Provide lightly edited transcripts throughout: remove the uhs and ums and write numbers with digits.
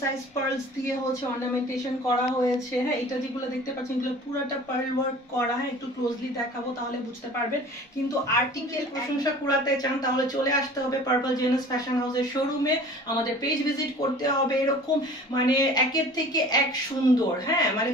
Size pearls দিয়ে হচ্ছে ornamentation করা হয়েছে। হ্যাঁ, এটা যেগুলো দেখতে পাচ্ছেন এগুলো পুরোটা পার্ল ওয়ার্ক করা। হ্যাঁ, একটু ক্লোজলি দেখাবো তাহলে বুঝতে পারবেন। কিন্তু আর্টিকেল প্রশংসা কুড়াতে চান তাহলে চলে আসতে হবে পার্পল জেনাস ফ্যাশন হাউসের শোরুমে, আমাদের পেজ ভিজিট করতে হবে। এরকম মানে একের থেকে এক সুন্দর, হ্যাঁ মানে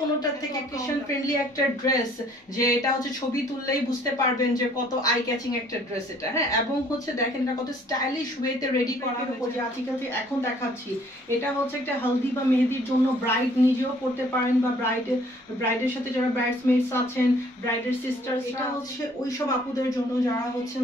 কোনোটার থেকে কিশন ফ্রেন্ডলি একটা ড্রেস, যে এটা হচ্ছে ছবি তুললেই বুঝতে পারবেন যে কত আই ক্যাচিং একটা ড্রেস এটা। হ্যাঁ, এবং হচ্ছে দেখেন এটা কত স্টাইলিশ ওয়েতে রেডি করা হয়েছে। যে আর্টিকেলটি এখন দেখাচ্ছি এটা হচ্ছে একটা হলদি বা মেহেদির জন্য ব্রাইড নিজেও পড়তে পারেন, বা ব্রাইডের সাথে যারা ব্রাইডসমেডস আছেন, ব্রাইডের সিস্টার, এটা হচ্ছে ওইসব আপুদের জন্য যারা হচ্ছে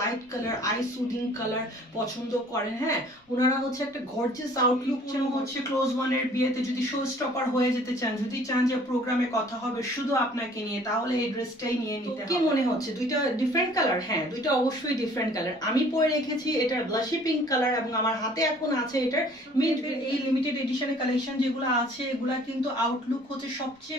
light colour I soothing colour পছন্দ করেন। হ্যাঁ, ওনারা হচ্ছে একটা গর্জিয়াস আউটলুক চান, হচ্ছে ক্লোজ ওয়ানের বিয়েতে যদি শো স্টপার হয়ে যেতে চান, যদি চান যে প্রোগ্রামে কথা হবে শুধু আপনাকে নিয়ে, তাহলে এই ড্রেসটাই নিয়ে নিতে। কি মনে হচ্ছে দুইটা ডিফারেন্ট কালার? হ্যাঁ, দুইটা অবশ্যই ডিফারেন্ট কালার। আমি পরে রেখেছি এটার ব্লাশি পিঙ্ক কালার, এবং আমার হাতে এখন আছে এটার মিড। এই লিমিটেড এডিশনের কালেকশন যেগুলো আছে এগুলা কিন্তু আউটলুক হচ্ছে সবচেয়ে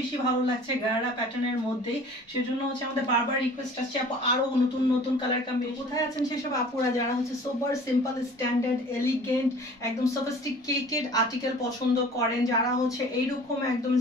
বেশি ভালো লাগছে গারারা প্যাটার্নের মধ্যেই। সেজন্য হচ্ছে আমাদের বারবার রিকোয়েস্ট আসছে আপু আরো নতুন নতুন কালার কম্বিনেশন। কোথায় আছেন সেসব আপুরা যারা হচ্ছে সোবার সিম্পল স্ট্যান্ডার্ড এলিগেন্ট একদম সফিস্টিকেটেড আর্টিকেল পছন্দ করেন, যারা হচ্ছে এইরকম একদম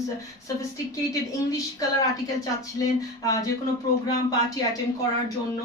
সফিস্টিকেটেড ইংলিশ কালার আর্টিকেল চাচ্ছিলেন যে কোনো প্রোগ্রাম পার্টি অ্যাটেন্ড করার জন্য,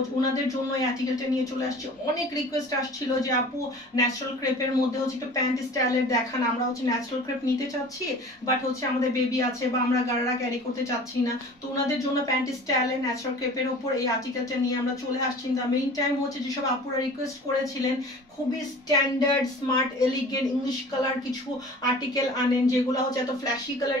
ওনাদের জন্য এই আর্টিকেলটা নিয়ে চলে আসছে। অনেক রিকোয়েস্ট আসছিল যে আপু ন্যাচারাল ক্রেপের মধ্যে হচ্ছে একটু প্যান্ট স্টাইলের দেখান, আমরা হচ্ছে ন্যাচারাল ক্রেপ নিতে চাচ্ছি বাট হচ্ছে আমাদের বেবি আছে বা আমরা গারারা ক্যারি করতে চাচ্ছি না, তো ওনাদের জন্য প্যান্ট স্টাইলের ন্যাচারাল ক্রেপের উপর এই আর্টিকেলটা নিয়ে আমরা চলে আসছি। দ্য মেইন টাইম হচ্ছে যেসব আপুরা রিকোয়েস্ট করেছিলেন খুবই standard smart elegant English colour কিছু আর্টিকেল আনেন যেগুলো হচ্ছে এত ফ্ল্যাশি কালার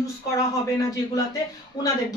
ইউজ করা হবে না, যেগুলাতে ওনাদের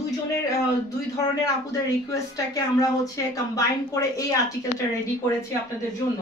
দুই ধরনের আপুদের রিকোয়েস্টটাকে আমরা হচ্ছে কম্বাইন করে এই আর্টিকেলটা রেডি করেছি আপনাদের জন্য।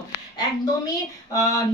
একদমই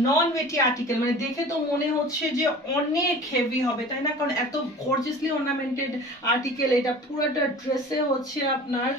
নন ওয়েটি আর্টিকেল, মানে দেখে তো মনে হচ্ছে যে অনেক হেভি হবে তাই না, কারণ এত গর্জিয়াসলি অর্নামেন্টেড আর্টিকেল। এটা পুরোটা ড্রেসে হচ্ছে আপনার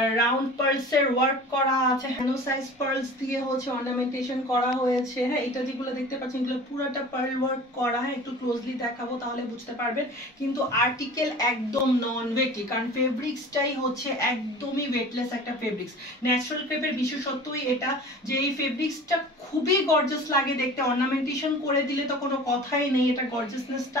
রাউন্ড পার্লসের ওয়ার্ক করা আছে, হ্যানো সাইজ পার্লস দিয়ে হচ্ছে অর্নামেন্টেশন করা হয়েছে। হ্যাঁ, এটা যেগুলো দেখতে পাচ্ছেন এগুলো পুরোটা পার্ল ওয়ার্ক করা। হ্যাঁ, একটু ক্লোজলি দেখাবো তাহলে বুঝতে পারবেন। কিন্তু আর্টিকেল একদম নন ওয়েটি, কারণ ফেব্রিক্সটাই হচ্ছে একদমই ওয়েটলেস একটা ফেব্রিক্স। ন্যাচারাল ক্রেপের বিশেষত্বই এটা যে এই ফেব্রিক্সটা খুবই গর্জিয়াস লাগে দেখতে, অর্নামেন্টেশন করে দিলে তো কোনো কথাই নেই, এটা গর্জিয়াসনেসটা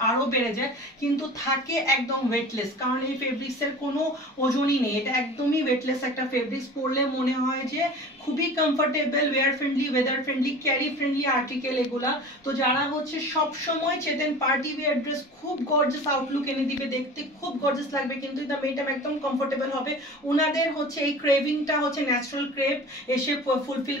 আরো বেড়ে যায়, কিন্তু থাকে একদম ওয়েটলেস, কারণ এই ফেব্রিক্সের কোনো ওজনই নেই। এটা একদমই ওয়েটলেস একটা ফেব্রিক্স, পরলে মনে হয় যে খুবই comfortable, wear friendly, weather friendly, carry friendly article এগুলা। তো যারা হচ্ছে সব সময় চেতেন পার্টি ওয়্যার ড্রেস খুব গর্জিয়াস আউটলুক এনে দিবে, দেখতে খুব গর্জিয়াস লাগবে কিন্তু এটা মেয়েটা একদম কমফোর্টেবল হবে, ওনাদের হচ্ছে এই ক্রেভিংটা হচ্ছে ন্যাচারাল ক্রেপ এসে ফুলফিল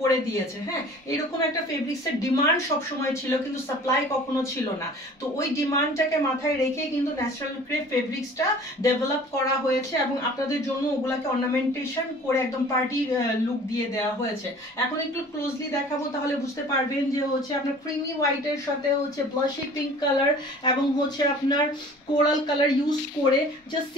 করে দিয়েছে। হ্যাঁ, এরকম একটা ফেব্রিক্সের ডিমান্ড সব সময় ছিল কিন্তু সাপ্লাই কখনো ছিল না, তো ওই ডিমান্ডটাকে মাথায় রেখে কিন্তু ন্যাচারাল ক্রেপ ফেব্রিক্সটা ডেভেলপ করা হয়েছে এবং আপনাদের জন্য ওগুলাকে অর্নামেন্টেশন করে একদম পার্টি লুক দিয়ে দেওয়া হয়েছে। এখন একটু ক্লোজলি দেখাবো তাহলে বুঝতে পারবেন যে হচ্ছে আপনার ক্রিমি হোয়াইটের সাথে হচ্ছে ব্লাশি পিঙ্ক কালার এবং হচ্ছে আপনার কোরাল কালার ইউজ করে, জাস্ট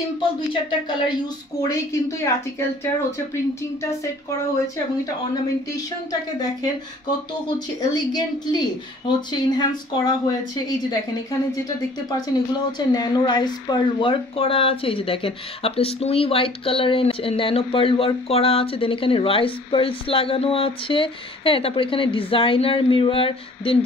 সিম্পল 2-4টা কালার ইউজ করেই কিন্তু এই আর্টিকেলটার হচ্ছে প্রিন্টিংটা সেট করা হয়েছে এবং এটা অর্নামেন্টেশনটাকে দেখেন কত হচ্ছে এলিগেন্টলি হচ্ছে ইনহ্যান্স করা হয়েছে। এই যে দেখেন এখানে যেটা দেখতে পাচ্ছেন এগুলো হচ্ছে ন্যানো রাইস পার্ল ওয়ার্ক করা আছে। এই যে দেখেন আপনার স্নোই হোয়াইট কালারে ন্যানো পার্ল ওয়ার্ক করা আছে, দেন এখানে রাইস পার্লস লাগানো আছে। হ্যাঁ, তারপর এখানে ডিজাইনার মিরর, দেন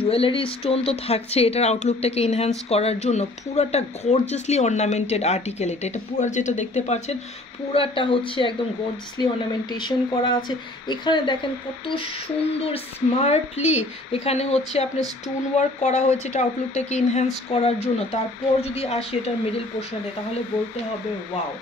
জুয়েলারি স্টোন তো থাকছে এটার আউটলুকটাকে ইনহ্যান্স করার জন্য। পুরোটা গর্জিয়াসলি অর্নামেন্টেড আর্টিকেল এটা পুরো যেটা দেখতে পাচ্ছেন পুরাটা হচ্ছে একদম গর্জিয়াসলি অর্নামেন্টেশন করা আছে। এখানে দেখেন কত সুন্দর স্মার্টলি এখানে হচ্ছে আপনার স্টোন ওয়ার্ক করা হয়েছে এটা আউটলুকটাকে ইনহ্যান্স করার জন্য। তারপর যদি আসি এটার মিডল পোর্শনে তাহলে বলতে হবে ওয়াও,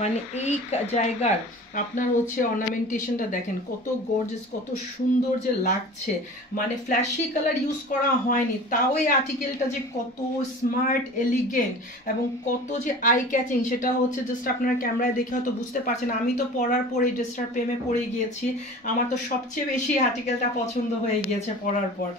মানে এই জায়গার আপনার হচ্ছে অর্নামেন্টেশনটা দেখেন কত গর্জিয়াস, কত সুন্দর যে লাগছে, মানে ফ্ল্যাশি কালার ইউজ করা হয়নি, তাও এই আর্টিকেলটা যে কত স্মার্ট এলিগেন্ট এবং কত যে আই ক্যাচিং সেটা হচ্ছে জাস্ট আপনারা ক্যামেরায় দেখে হয়তো বুঝতে পারছেন। আমি তো পরার পর এই ড্রেসটার প্রেমে পড়ে গিয়েছি, আমার তো সবচেয়ে বেশি আর্টিকেলটা পছন্দ হয়ে গিয়েছে পরার পর।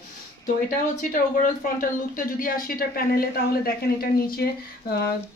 তো এটা হচ্ছে এটা ওভারঅল ফ্রন্টাল লুকটা। যদি আসি এটার প্যানেলে তাহলে দেখেন এটা নিচে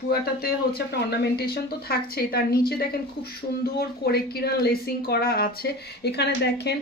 পুরাটাতে হচ্ছে আপনার অর্নামেন্টেশন তো থাকছেই, তার নিচে দেখেন খুব সুন্দর করে কিরান লেসিং করা আছে। এখানে দেখেন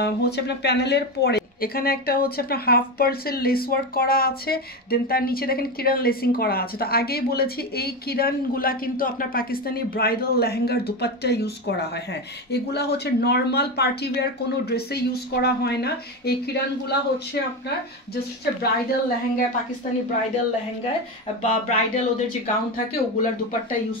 হচ্ছে আপনার প্যানেলের পরে এখানে একটা হচ্ছে আপনার হাফ পার্সেল লেস ওয়ার্ক করা আছে, দেন তার নিচে দেখেন কিরান লেসিং করা আছে। তো আগেই বলেছি এই কিরানগুলা কিন্তু আপনার পাকিস্তানি ব্রাইডাল লেহেঙ্গার দুপাট্টা ইউজ করা হয়। হ্যাঁ, এগুলা হচ্ছে নর্মাল পার্টি ওয়্যার কোনো ড্রেসে ইউজ করা হয় না। এই কিরানগুলা হচ্ছে আপনার জাস্ট হচ্ছে ব্রাইডাল লেহেঙ্গায়, পাকিস্তানি ব্রাইডাল লেহেঙ্গায় বা ব্রাইডাল ওদের যে গাউন থাকে ওগুলার দুপাট্টা ইউজ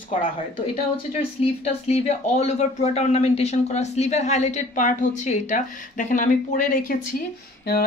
করা হয়। তো এটা হচ্ছে যে স্লিভটা, স্লিভে অল ওভার পুরোটা অর্নামেন্টেশন করা। স্লিভের হাইলাইটেড পার্ট হচ্ছে এটা, দেখেন আমি পরে রেখেছি।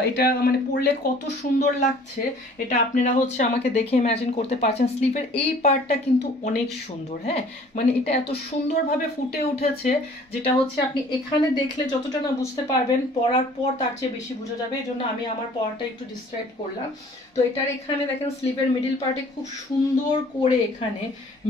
এটা মানে পরলে কত সুন্দর লাগছে এটা আপনারা হচ্ছে আমাকে দেখে ইমাজিন করতে পারছেন। স্লিভের এই পার্টটা কিন্তু অনেক সুন্দর। হ্যাঁ, মানে এটা এত সুন্দরভাবে ফুটে উঠেছে, যেটা হচ্ছে আপনি এখানে দেখলে যতটা না বুঝতে পারবেন, পরার পর তার চেয়ে বেশি বোঝা যাবে। এই জন্য আমি আমার পরাটা একটু ডিসক্রাইব করলাম। তো এটার এখানে দেখেন স্লিভের মিডিল পার্টে খুব সুন্দর করে এখানে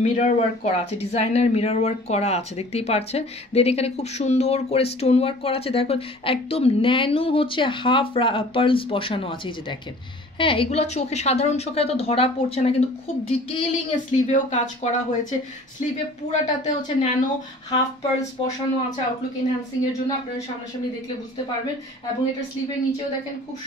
মিরর ওয়ার্ক করা আছে, ডিজাইনার মিরর ওয়ার্ক করা আছে, দেখতেই পাচ্ছেন। দেন এখানে খুব সুন্দর করে স্টোন ওয়ার্ক করা আছে, দেখো একদম ন্যানো হচ্ছে হাফ পার্লস বসানো আছে, এই যে দেখেন। হ্যাঁ, এগুলো চোখে, সাধারণ চোখে তো ধরা পড়ছে না, কিন্তু খুব ডিটেইলিং এ স্লিভেও কাজ করা হয়েছে। স্লিভে পুরাটাতে হচ্ছে ন্যানো হাফ পার্লস বসানো আছে আউটলুক এনহ্যান্সিং এর জন্য, আপনারা সামনাসামনি দেখলে বুঝতে পারবেন। এবং এটা স্লিভের নিচেও দেখেন খুব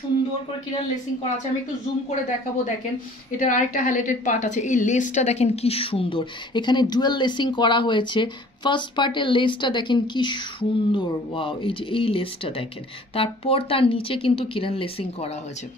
সুন্দর করে কিরান লেসিং করা আছে। আমি একটু জুম করে দেখাবো, দেখেন এটার আরেকটা হাইলাইটেড পার্ট আছে। এই লেসটা দেখেন কি সুন্দর, এখানে ডুয়েল লেসিং করা হয়েছে। ফার্স্ট পার্টের লেসটা দেখেন কি সুন্দর, ওয়াও, এই যে এই লেসটা দেখেন। তারপর তার নিচে কিন্তু কিরান লেসিং করা হয়েছে।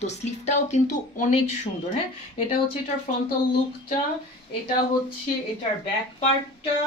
তো স্লিভটাও কিন্তু অনেক সুন্দর। হ্যাঁ, এটা হচ্ছে এটার ফ্রন্টাল লুকটা, এটা হচ্ছে এটার ব্যাক পার্টটা।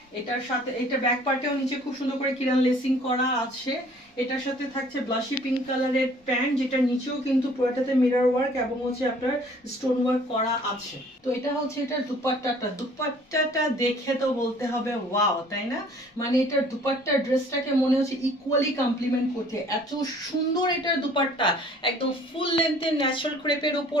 এটার সাথে এটা ব্যাক পার্টেও নিচে খুব সুন্দর করে কিরান লেসিং করা আছে। এটার সাথে থাকছে ব্লাশি পিঙ্ক কালারের প্যান্ট, যেটার নিচেও কিন্তু পুরোটাতে মিরর ওয়ার্ক এবং হচ্ছে আপনার স্টোন ওয়ার্ক করা আছে। তো এটা হচ্ছে এটার দুপাট্টাটা। দুপাট্টাটা দেখে তো বলতে হবে ওয়াও, তাই না? মানে এটার দুপাট্টা ড্রেসটাকে মনে হচ্ছে ইকুয়ালি কমপ্লিমেন্ট করতে, এত সুন্দর এটার দুপাট্টা। একদম ফুল লেন্থের ন্যাচারাল ক্রেপের উপর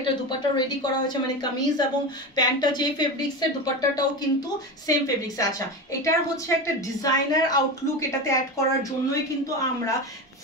এটা দুপাট্টা রেডি করা হয়েছে, মানে কামিজ এবং প্যান্টটা যে ফেব্রিক্সের, দুপাট্টাটাও কিন্তু সেম ফেব্রিক্সে। আচ্ছা, এটার হচ্ছে একটা ডিজাইনার আউটলুক এটাতে অ্যাড করার জন্যই কিন্তু আমরা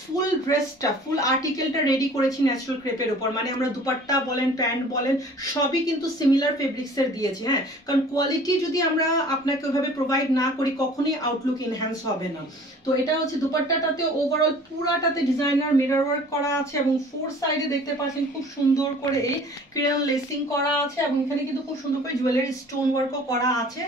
ফুল ড্রেসটা, ফুল আর্টিকেলটা রেডি করেছি ন্যাচারাল ক্রেপের উপর। মানে আমরা দুপাট্টা বলেন, প্যান্ট বলেন, সবই কিন্তু সিমিলার ফেব্রিক্সের দিয়েছি। হ্যাঁ, কারণ কোয়ালিটি যদি আমরা আপনাকে ওইভাবে প্রোভাইড না করি, কখনোই আউটলুক এনহ্যান্স হবে না। তো এটা হচ্ছে দুপাট্টাটাতে ওভারঅল পুরাটাতে ডিজাইনার মিরর ওয়ার্ক করা আছে, এবং ফোর সাইডে দেখতে পাচ্ছেন খুব সুন্দর করে এই ক্রেয়ন লেসিং করা আছে, এবং এখানে কিন্তু খুব সুন্দর করে জুয়েলারি স্টোন ওয়ার্কও করা আছে।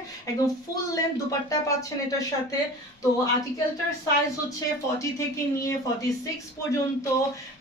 একদম ফুল লেন্থ দুপাট্টা পাচ্ছেন এটার সাথে। তো আর্টিকেলটার সাইজ হচ্ছে 40 থেকে নিয়ে 46 পর্যন্ত।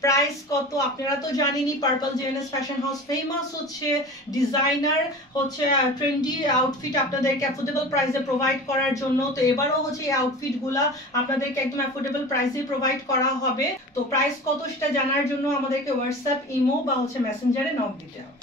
প্রাইস কত আপনারা তো জানেনই, পার্পল জেএনএস ফ্যাশন হাউস ফেমাস হচ্ছে ডিজাইনার হচ্ছে ট্রেন্ডি আউটফিট আপনাদেরকে অ্যাফোর্ডেবল প্রাইসে প্রোভাইড করার জন্য। তো এবারও হচ্ছে এই আউটফিটগুলা আপনাদেরকে একদম অ্যাফোর্ডেবল প্রাইসে প্রোভাইড করা হবে। তো প্রাইস কত সেটা জানার জন্য আমাদেরকে হোয়াটসঅ্যাপ, ইমো বা হচ্ছে মেসেঞ্জারে নক দিতে হবে।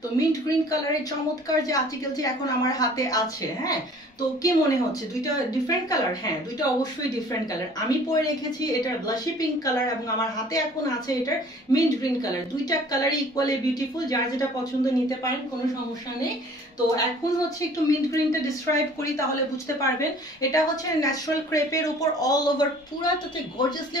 তো মিন্ট গ্রিন কালারের চমৎকার যে আর্টিকেলটি এখন আমার হাতে আছে, হ্যাঁ, তো কি মনে হচ্ছে দুইটা ডিফারেন্ট কালার? হ্যাঁ, দুইটা অবশ্যই ডিফারেন্ট কালার। আমি পরে রেখেছি এটার ব্লাশি পিঙ্ক কালার, এবং আমার হাতে এখন আছে এটার মিন্ট গ্রিন কালার। দুইটা কালারই ইকুয়ালি বিউটিফুল, যার যেটা পছন্দ নিতে পারেন, কোনো সমস্যা নেই। তো এখন হচ্ছে একটু মিন্ট গ্রিনটা ডিসক্রাইব করি, তাহলে বুঝতে পারবেন। এটা হচ্ছে ন্যাচারাল ক্রেপের উপর অল ওভার পুরাটাতে গর্জিয়াসলি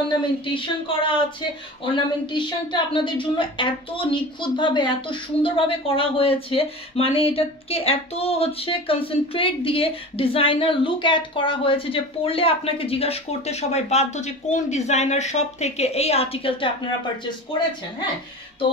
অর্নামেন্টেশন করা আছে। অর্নামেন্টেশনটা আপনাদের জন্য এত নিখুঁতভাবে, এত সুন্দরভাবে করা হয়েছে, মানে এটাকে এত হচ্ছে কনসেন্ট্রেট দিয়ে ডিজাইনার লুক অ্যাড করা হয়েছে যে পড়লে আপনাকে জিজ্ঞাসা করতে সবাই বাধ্য যে কোন ডিজাইনার শপ থেকে এই আর্টিকেলটা আপনারা পারচেস করেছেন। হ্যাঁ, তো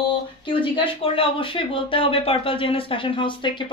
কেউ জিজ্ঞাসা করলে অবশ্যই বলতে হবে পার্পল জেএনএস ফ্যাশন হাউস থেকে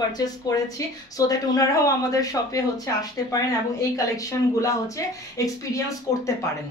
পারচেস করেছি, সো দ্যাট ওনারাও আমাদের শপে হচ্ছে আসতে পারেন এবং এই কালেকশনগুলা হচ্ছে এক্সপিরিয়েন্স করতে পারেন।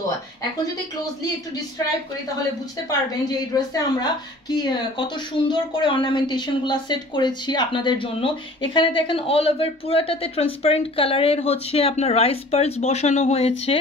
তো এখন যদি ক্লোজলি একটু ডিসক্রাইব করি, তাহলে বুঝতে পারবেন যে এই ড্রেসে আমরা কি কত সুন্দর করে অর্নামেন্টেশনগুলো সেট করেছি আপনাদের জন্য। এখানে দেখেন অল ওভার পুরাটাতে ট্রান্সপারেন্ট কালারের হচ্ছে আপনার রাইস পার্লস বসানো হয়েছে।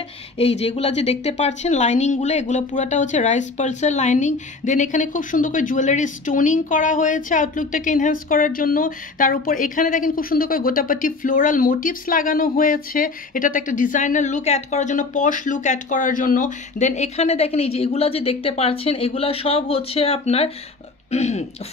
এই যেগুলো যে দেখতে পাচ্ছেন লাইনিংগুলো, এগুলো পুরাটা হচ্ছে রাইস পার্লসের লাইনিং। দেন এখানে খুব সুন্দর করে জুয়েলারি স্টোনিং করা হয়েছে আউটলুকটাকে এনহ্যান্স করার জন্য। তার উপর এখানে দেখেন খুব সুন্দর করে গোটাপাটি ফ্লোরাল মোটিভস লাগানো হয়েছে, এটাতে একটা ডিজাইনার লুক অ্যাড করার জন্য, পশ লুক অ্যাড করার জন্য। দেন এখানে দেখেন এই যে এগুলা যে দেখতে পাচ্ছেন, এগুলা সব হচ্ছে আপনার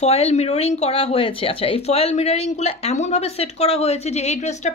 ফয়েল মিররিং করা হয়েছে। আচ্ছা, এই ফয়েল মিররিংগুলো এমনভাবে সেট করা হয়েছে যে এই ড্রেসটা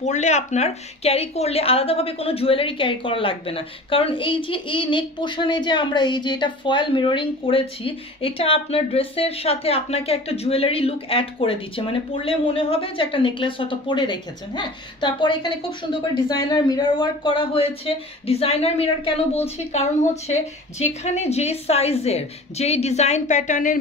পরলে আপনার ক্যারি করলে আলাদাভাবে কোনো জুয়েলারি ক্যারি করা লাগবে না, কারণ এই যে এই নেক পোর্শনে যে আমরা এই যে এটা ফয়েল মিররিং করেছি, এটা আপনার ড্রেসের সাথে আপনাকে একটা জুয়েলারি লুক অ্যাড করে দিচ্ছে, মানে পরলে মনে হবে যে একটা নেকলেস হয়তো পরে রেখেছেন। হ্যাঁ, তারপর এখানে খুব সুন্দর করে ডিজাইনার মিরর ওয়ার্ক করা হয়েছে। ডিজাইনার মিরর কেন বলছি, কারণ হচ্ছে যেখানে যে সাইজের যেই ডিজাইন প্যাটার্নের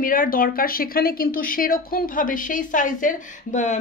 মিরর দরকার সেখানে কিন্তু সেরকমভাবে সেই সাইজের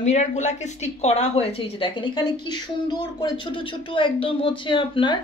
মিররগুলাকে স্টিক করা হয়েছে। এই যে দেখেন এখানে কি সুন্দর করে ছোট ছোট একদম হচ্ছে আপনার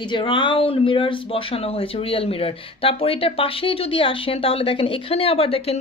এই যে রাউন্ড মিররস বসানো হয়েছে, রিয়েল মিরর। তারপর এটার পাশেই যদি আসেন তাহলে দেখেন এখানে আবার দেখেন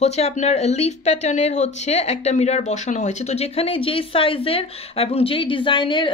হচ্ছে আপনার লিফ প্যাটার্নের হচ্ছে একটা মিরর বসানো হয়েছে। তো যেখানে যেই সাইজের এবং যেই ডিজাইনের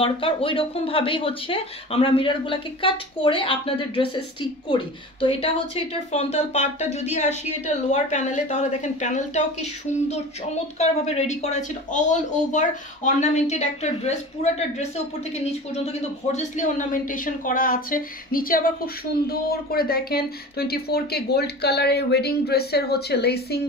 দরকার ওই রকমভাবেই হচ্ছে আমরা মিররগুলোকে কাট করে আপনাদের ড্রেসে স্টিক করি। তো এটা হচ্ছে এটার ফ্রন্টাল পার্টটা। যদি আসি এটা লোয়ার প্যানেলে, তাহলে দেখেন প্যানেলটাও কি সুন্দর চমৎকারভাবে রেডি করা আছে। অল ওভার অর্নামেন্টেড একটা ড্রেস, পুরোটা ড্রেসের উপর থেকে নিচ পর্যন্ত কিন্তু গর্জিয়াসলি অর্নামেন্টেশন করা আছে। নিচে আবার খুব সুন্দর করে দেখেন 24K গোল্ড কালারের ওয়েডিং ড্রেসের হচ্ছে লেসিং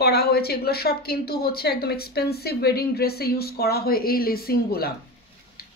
করা হয়েছে। এগুলো সব কিন্তু হচ্ছে একদম এক্সপেন্সিভ ওয়েডিং ড্রেসে ইউজ করা হয় এই লেসিংগুলা।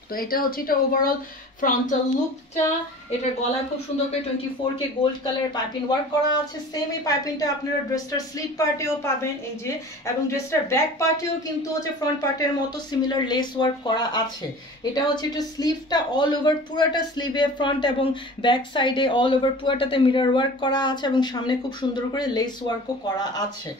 তো এটা হচ্ছে এটা ওভারঅল ফ্রন্টাল লুকটা। এটার গলায় খুব সুন্দর করে 24K গোল্ড কালারের পাইপিং ওয়ার্ক করা আছে। সেম এই পাইপিংটা আপনারা ড্রেসটার স্লিট পার্টেও পাবেন এই যে, এবং ড্রেসটার ব্যাক পার্টেও কিন্তু হচ্ছে ফ্রন্ট পার্টের মতো সিমিলার লেস ওয়ার্ক করা আছে। এটা হচ্ছে এটা স্লিভটা অল ওভার পুরোটা স্লিভে ফ্রন্ট এবং ব্যাক সাইডে অল ওভার পুরোটাতে মিরর ওয়ার্ক করা আছে এবং সামনে খুব সুন্দর করে লেস ওয়ার্কও করা আছে।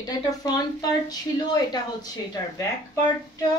এটা একটা ফ্রন্ট পার্ট ছিল, এটা হচ্ছে এটার ব্যাক পার্টটা।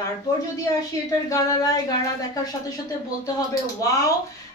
তারপর যদি আসি এটার গাড়ারায়, গাড়া দেখার সাথে সাথে বলতে হবে ওয়াও,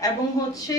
এবং হচ্ছে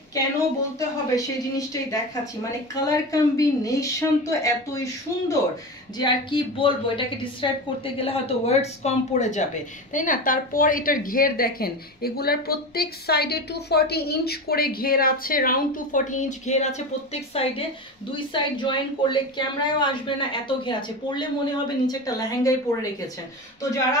কেন বলতে হবে সেই জিনিসটাই দেখাচ্ছি। মানে কালার কম্বিনেশন তো এতই সুন্দর যে আর কি বলবো, এটাকে ডিসক্রাইব করতে গেলে হয়তো ওয়ার্ডস কম পড়ে যাবে, তাই না? তারপর এটার ঘের দেখেন, এগুলার প্রত্যেক সাইডে 240 ইঞ্চ করে ঘের আছে, রাউন্ড 240 ইঞ্চ ঘের আছে প্রত্যেক সাইডে। দুই সাইড জয়েন করলে ক্যামেরায়ও আসবে না এত ঘের আছে, পরলে মনে হবে নিচে একটা লেহেঙ্গাই পরে রেখেছেন। তো যারা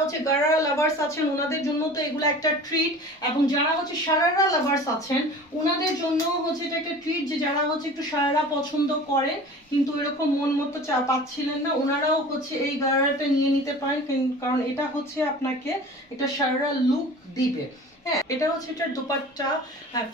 হচ্ছে গারারা লাভার্স আছেন ওনাদের জন্য তো এগুলো একটা ট্রিট, এবং যারা হচ্ছে সারারা লাভার্স আছেন ওনাদের জন্য হচ্ছে এটা একটা ট্রিট, যে যারা হচ্ছে একটু সারারা পছন্দ করেন কিন্তু এরকম মন মতো পাচ্ছিলেন না, ওনারাও হচ্ছে এই গারারাটা নিয়ে নিতে পারেন, কারণ এটা হচ্ছে আপনাকে একটা সারারা লুক দিবে। হ্যাঁ, এটা হচ্ছে এটার দুপাট্টা,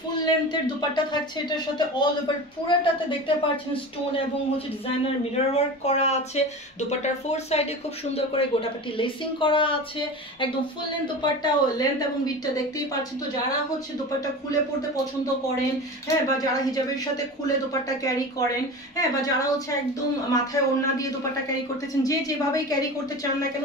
ফুল লেন্থের দুপাট্টা থাকছে এটার সাথে। অল ওভার পুরোটাতে দেখতে পাচ্ছেন স্টোন এবং হচ্ছে ডিজাইনার মিরর ওয়ার্ক করা আছে। দুপাট্টার ফোর সাইডে খুব সুন্দর করে গোটাপাটি লেসিং করা আছে। একদম ফুল লেন্থ দুপাট্টা, ও লেন্থ এবং বিটটা দেখতেই পাচ্ছেন। তো যারা হচ্ছে দুপাট্টা খুলে পড়তে পছন্দ করেন, হ্যাঁ, বা যারা হিজাবের সাথে খুলে দুপাট্টা ক্যারি করেন, হ্যাঁ, বা যারা হচ্ছে একদম মাথায় ওড়না দিয়ে দুপাট্টা ক্যারি করতেছেন, যে যেভাবেই ক্যারি করতে চান না কেন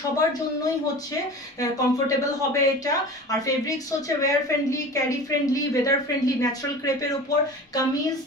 সবার জন্যই হচ্ছে কমফোর্টেবল হবে এটা। আর ফেব্রিক্স হচ্ছে wear friendly, carry friendly, weather friendly, natural ক্রেপের উপর কামিজ,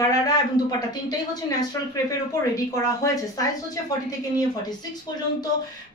গারারা এবং দুপাট্টা তিনটাই হচ্ছে ন্যাচারাল ক্রেপের উপর রেডি করা হয়েছে। সাইজ হচ্ছে 40 থেকে নিয়ে 46 পর্যন্ত।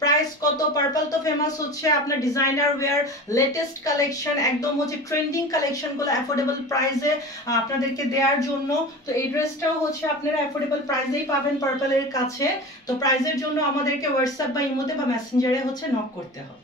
প্রাইস কত? পার্পল তো ফেমাস হচ্ছে আপনার ডিজাইনার ওয়্যার লেটেস্ট কালেকশন, একদম হচ্ছে ট্রেন্ডিং কালেকশনগুলো অ্যাফোর্ডেবল প্রাইসে আপনাদেরকে দেওয়ার জন্য। তো এই ড্রেসটাও হচ্ছে আপনারা অ্যাফোর্ডেবল প্রাইসেই পাবেন পার্পলের কাছে। তো প্রাইসের জন্য আমাদেরকে হোয়াটসঅ্যাপ বা ইমোতে বা মেসেঞ্জারে হচ্ছে নক করতে হবে।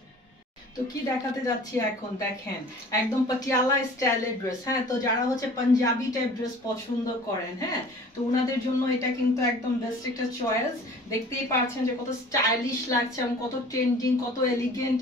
তো কি দেখাতে যাচ্ছি এখন দেখেন, একদম পাটিয়ালা স্টাইলের ড্রেস। হ্যাঁ, তো যারা হচ্ছে পাঞ্জাবি টাইপ ড্রেস পছন্দ করেন, হ্যাঁ, তো ওনাদের জন্য এটা কিন্তু একদম বেস্ট একটা চয়েস। দেখতেই পাচ্ছেন যে কত স্টাইলিশ লাগছে এবং কত ট্রেন্ডিং, কত এলিগেন্ট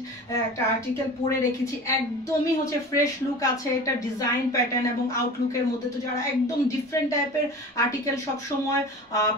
একটা আর্টিকেল পরে রেখেছি। একদমই হচ্ছে ফ্রেশ লুক আছে এটা, ডিজাইন প্যাটার্ন এবং আউটলুকের মধ্যে। তো যারা একদম ডিফারেন্ট টাইপের আর্টিকেল সবসময়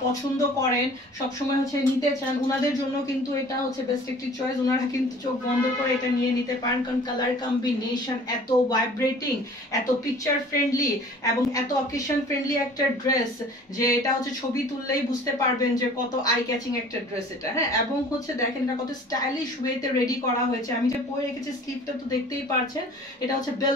পছন্দ করেন, সবসময় হচ্ছে নিতে চান, ওনাদের জন্য কিন্তু এটা হচ্ছে বেস্ট একটি চয়েস। ওনারা কিন্তু চোখ বন্ধ করে এটা নিয়ে নিতে পারেন, কারণ কালার কম্বিনেশন এত ভাইব্রেটিং, এত পিকচার ফ্রেন্ডলি এবং এত অকেশন ফ্রেন্ডলি একটা ড্রেস যে এটা হচ্ছে ছবি তুললেই বুঝতে পারবেন যে কত আই ক্যাচিং একটা ড্রেস এটা। হ্যাঁ, এবং হচ্ছে দেখেন এটা কত স্টাইলিশ ওয়েতে রেডি করা হয়েছে। আমি যে পরে রেখেছি স্লিভটা তো দেখতেই পারছেন, এটা হচ্ছে বেল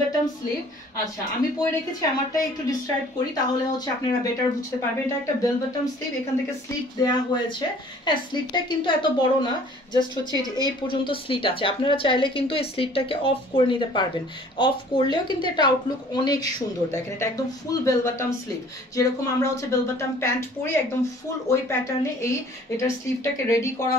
বটম স্লিভ। আচ্ছা, আমি পরে রেখেছি আমারটাই একটু ডিসক্রাইব করি, তাহলে হচ্ছে আপনারা বেটার বুঝতে পারবেন। এটা একটা বেল বটম স্লিভ, এখান থেকে স্লিট দেওয়া হয়েছে। হ্যাঁ, স্লিটটা কিন্তু এত বড় না, জাস্ট হচ্ছে এই পর্যন্ত স্লিট আছে। আপনারা চাইলে কিন্তু এই স্লিটটাকে অফ করে নিতে পারবেন। অফ করলেও কিন্তু এটা আউটলুক অনেক সুন্দর। দেখেন এটা একদম ফুল বেল বাটম স্লিভ, যেরকম আমরা হচ্ছে বেল বাটম প্যান্ট পরি একদম ফুল ওই প্যাটার্নে এই এটার স্লিভটাকে রেডি করা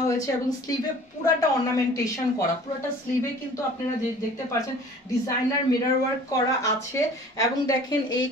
হয়েছে এবং স্লিভে পুরাটা অর্নামেন্টেশন করা, পুরাটা স্লিভে কিন্তু আপনারা দেখতে পাচ্ছেন ডিজাইনার মিরর ওয়ার্ক করা আছে। এবং দেখেন এই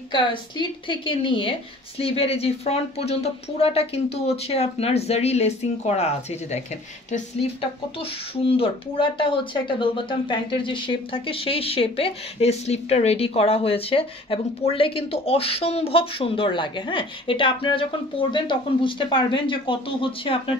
স্লিট থেকে নিয়ে স্লিভের এই যে ফ্রন্ট পর্যন্ত পুরাটা কিন্তু হচ্ছে আপনার জারি লেসিং করা আছে। যে দেখেন এটা স্লিভটা কত সুন্দর, পুরাটা হচ্ছে একটা বেল বটম প্যান্টের যে শেপ থাকে সেই শেপে এই স্লিভটা রেডি করা হয়েছে এবং পরলে কিন্তু অসম্ভব সুন্দর লাগে। হ্যাঁ, এটা আপনারা যখন পরবেন তখন বুঝতে পারবেন যে কত হচ্ছে আপনার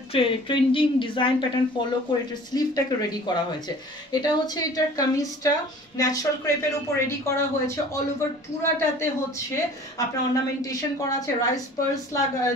ট্রেন্ডিং ডিজাইন প্যাটার্ন ফলো করে এটার স্লিভটাকে রেডি করা হয়েছে। এটা হচ্ছে এটার কামিজটা ন্যাচারাল ক্রেপের উপর রেডি করা হয়েছে। অল ওভার পুরাটাতে হচ্ছে আপনার অর্নামেন্টেশন করা আছে, রাইস পার্লস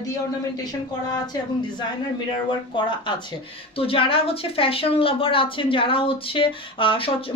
দিয়ে অর্নামেন্টেশন করা আছে এবং ডিজাইনার মিরর ওয়ার্ক করা আছে। তো যারা হচ্ছে ফ্যাশন লাভার আছেন, যারা হচ্ছে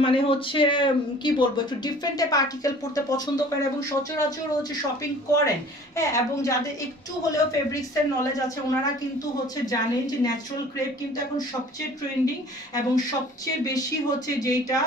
মানে হচ্ছে কি বলবো একটু ডিফারেন্ট টাইপ আর্টিকেল পড়তে পছন্দ করেন এবং সচরাচর হচ্ছে শপিং করেন, হ্যাঁ, এবং যাদের একটু হলেও ফেব্রিক্সের নলেজ আছে ওনারা কিন্তু হচ্ছে জানেন যে ন্যাচারাল ক্রেপ কিন্তু এখন সবচেয়ে ট্রেন্ডিং এবং সবচেয়ে বেশি হচ্ছে যেটা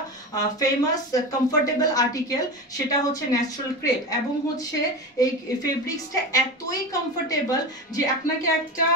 ফেমাস কমফোর্টেবল আর্টিকেল সেটা হচ্ছে ন্যাচারাল ক্রেপ। এবং হচ্ছে এই ফেব্রিক্সটা এতই কমফোর্টেবল যে আপনাকে একটা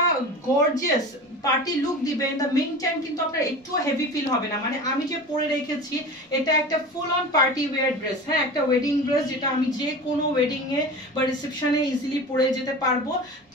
গর্জিয়াস পার্টি লুক দিবে, ইন দ্য মেইন টাইম কিন্তু আপনার একটু হেভি ফিল হবে না। মানে আমি যে পরে রেখেছি এটা একটা full on party wear dress, হ্যাঁ, একটা ওয়েডিং ড্রেস যেটা আমি যে কোনো ওয়েডিং এ বা রিসেপশনে ইজিলি পরে যেতে পারবো,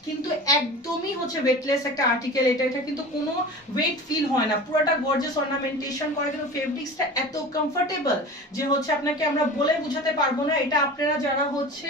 কিন্তু একদমই হচ্ছে ওয়েটলেস একটা আর্টিকেল। এটা কিন্তু কোনো ওয়েট ফিল হয় না, পুরোটা গর্জিয়াস অর্নামেন্টেশন করা, কিন্তু ফেব্রিক্সটা এত কমফোর্টেবল যে হচ্ছে আপনাকে আমরা বলে বুঝাতে পারবো না। এটা আপনারা যারা হচ্ছে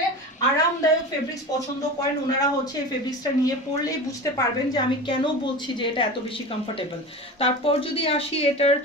আরামদায়ক ফেব্রিক্স পছন্দ করেন ওনারা হচ্ছে এই ফেব্রিক্সটা নিয়ে পড়লেই বুঝতে পারবেন যে আমি কেন বলছি যে এটা এত বেশি কমফোর্টেবল। তারপর যদি আসি এটার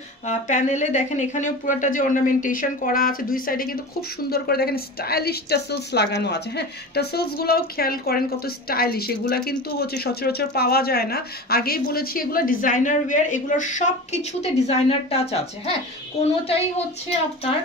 প্যানেলে, দেখেন এখানেও পুরোটা যে অর্নামেন্টেশন করা আছে দুই সাইডে কিন্তু খুব সুন্দর করে দেখেন স্টাইলিশ টাসেলস লাগানো আছে। হ্যাঁ, টাসেলস গুলোও খেয়াল করেন কত স্টাইলিশ, এগুলা কিন্তু হচ্ছে সচরাচর পাওয়া যায় না। আগেই বলেছি এগুলো ডিজাইনার ওয়্যার, এগুলোর সব কিছুতে ডিজাইনার টাচ আছে। হ্যাঁ, কোনোটাই হচ্ছে আপনার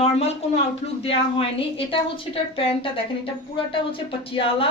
নর্মাল কোনো আউটলুক দেওয়া হয়নি। এটা হচ্ছে এটার প্যান্টটা, দেখেন এটা পুরাটা হচ্ছে পাটিয়ালা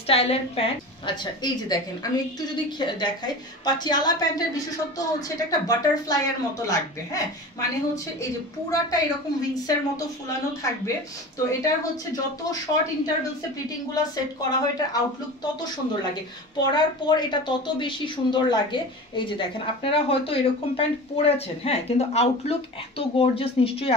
স্টাইলের প্যান্ট। আচ্ছা, এই যে দেখেন আমি একটু যদি দেখাই, পাটিয়ালা প্যান্টের বিশেষত্ব হচ্ছে এটা একটা বাটারফ্লাই এর মতো লাগবে। হ্যাঁ, মানে হচ্ছে এই যে পুরাটা এরকম উইংস এর মতো ফুলানো থাকবে। তো এটার হচ্ছে যত শর্ট ইন্টারভেলসে প্লিটিং গুলা সেট করা হয় এটার আউটলুক তত সুন্দর লাগে, পরার পর এটা তত বেশি সুন্দর লাগে। এই যে দেখেন আপনারা হয়তো এরকম প্যান্ট পরেছেন, হ্যাঁ, কিন্তু আউটলুক এত গর্জিয়াস নিশ্চয়ই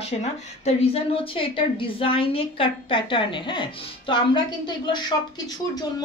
আসে না। তার রিজন হচ্ছে এটার ডিজাইনে কাট প্যাটার্নে। হ্যাঁ, তো আমরা কিন্তু এগুলো সব কিছুর জন্য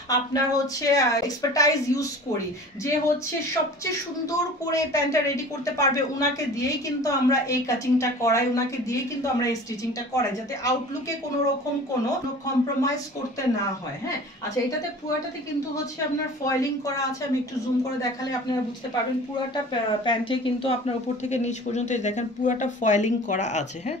আপনার হচ্ছে এক্সপার্টাইজ ইউজ করি, যে হচ্ছে সবচেয়ে সুন্দর করে প্যান্টটা রেডি করতে পারবে ওনাকে দিয়েই কিন্তু আমরা এই কাটিংটা করাই, ওনাকে দিয়েই কিন্তু আমরা এই স্টিচিংটা করাই, যাতে আউটলুকে কোনো রকম কোনো কম্প্রোমাইজ করতে না হয়। হ্যাঁ, আচ্ছা, এটাতে পুরোটাতে কিন্তু হচ্ছে আপনার ফয়েলিং করা আছে। আমি একটু জুম করে দেখালে আপনারা বুঝতে পারবেন পুরোটা প্যান্টে কিন্তু আপনার উপর থেকে নিচ পর্যন্ত দেখেন পুরোটা ফয়েলিং করা আছে। হ্যাঁ,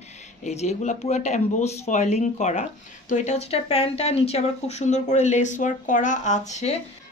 এই যে এগুলা পুরোটা এমবোস ফয়েলিং করা। তো এটা হচ্ছে প্যান্টটা, নিচে আবার খুব সুন্দর করে লেস ওয়ার্ক করা আছে।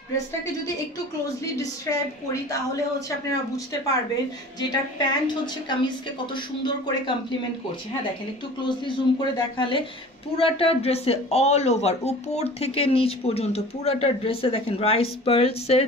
ড্রেসটাকে যদি একটু ক্লোজলি ডিসক্রাইব করি তাহলে হচ্ছে আপনারা বুঝতে পারবেন যে এটার প্যান্ট হচ্ছে কামিজকে কত সুন্দর করে কমপ্লিমেন্ট করছে। হ্যাঁ, দেখেন একটু ক্লোজলি জুম করে দেখালে পুরাটা ড্রেসে অল ওভার উপর থেকে নিচ পর্যন্ত পুরাটা ড্রেসে দেখেন রাইস পার্লসের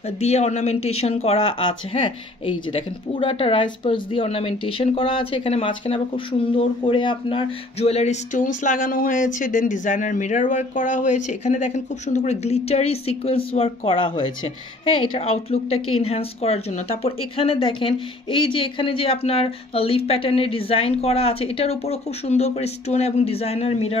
দিয়ে অর্নামেন্টেশন করা আছে। হ্যাঁ, এই যে দেখেন পুরাটা রাইস পার্লস দিয়ে অর্নামেন্টেশন করা আছে। এখানে মাঝখানে আবার খুব সুন্দর করে আপনার জুয়েলারি স্টোনস লাগানো হয়েছে, দেন ডিজাইনার মিরর ওয়ার্ক করা হয়েছে। এখানে দেখেন খুব সুন্দর করে গ্লিটারি সিকোয়েন্স ওয়ার্ক করা হয়েছে। হ্যাঁ, এটার আউটলুকটাকে এনহ্যান্স করার জন্য। তারপর এখানে দেখেন এই যে এখানে যে আপনার লিফ প্যাটার্নের ডিজাইন করা আছে, এটার উপরও খুব সুন্দর করে স্টোন এবং ডিজাইনার মিরর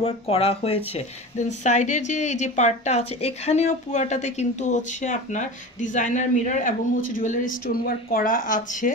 ওয়ার্ক করা হয়েছে। দেন সাইডের যে এই যে পার্টটা আছে এখানেও পুরাটাতে কিন্তু হচ্ছে আপনার ডিজাইনার মিরর এবং হচ্ছে জুয়েলারি স্টোন ওয়ার্ক করা আছে।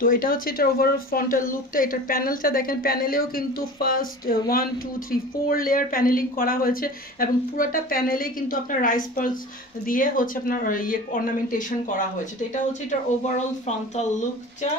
তো এটা হচ্ছে এটার ওভারঅল ফ্রন্টাল লুকটা। এটার প্যানেলটা দেখেন, প্যানেলেও কিন্তু ফার্স্ট 1 2 3 4 লেয়ার প্যানেলিং করা হয়েছে এবং পুরোটা প্যানেলে কিন্তু আপনার রাইস পার্লস দিয়ে হচ্ছে আপনার অর্নামেন্টেশন করা হয়েছে। তো এটা হচ্ছে এটার ওভারঅল ফ্রন্টাল লুকটা।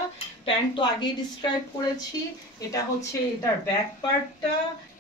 প্যান্ট তো আগেই ডিসক্রাইব করেছি। এটা হচ্ছে এটার ব্যাক পার্টটা,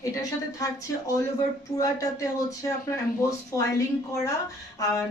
এটার সাথে থাকছে অল ওভার পুরাটাতে হচ্ছে আপনার এমবোস ফয়েলিং করা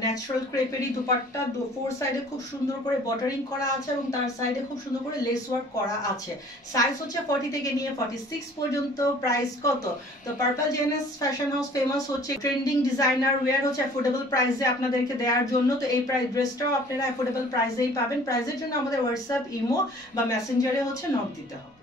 ন্যাচারাল ক্রেপেরই দুপাট্টা, ফোর সাইডে খুব সুন্দর করে বর্ডারিং করা আছে এবং তার সাইডে খুব সুন্দর করে লেস ওয়ার্ক করা আছে। সাইজ হচ্ছে 40 থেকে নিয়ে 46 পর্যন্ত। প্রাইস কত? তো পার্পল জেনেস ফ্যাশন হাউস ফেমাস হচ্ছে ট্রেন্ডিং ডিজাইনার ওয়্যার হচ্ছে অ্যাফোর্ডেবল প্রাইসে আপনাদেরকে দেওয়ার জন্য। তো এই ড্রেসটাও আপনারা অ্যাফোর্ডেবল প্রাইসেই পাবেন। প্রাইসের জন্য আমাদের হোয়াটসঅ্যাপ, ইমো বা মেসেঞ্জারে হচ্ছে নক দিতে হবে।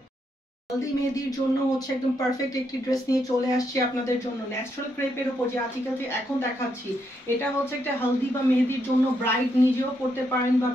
হলদি মেহেদির জন্য হচ্ছে একদম পারফেক্ট একটি ড্রেস নিয়ে চলে আসছি আপনাদের জন্য ন্যাচারাল ক্রেপের উপর যে আর্টিকেলটি এখন দেখাচ্ছি। এটা হচ্ছে একটা হলদি বা মেহেদির জন্য ব্রাইড নিজেও পড়তে পারেন বা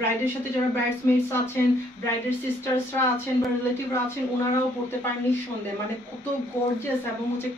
ব্রাইডের সাথে যারা ব্রাইডসমেডস আছেন, ব্রাইডের সিস্টার্সরা আছেন বা রিলেটিভরা আছেন, ওনারাও পড়তে পারেন নিঃসন্দেহে। মানে কত গর্জিয়াস এবং হচ্ছে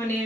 মানে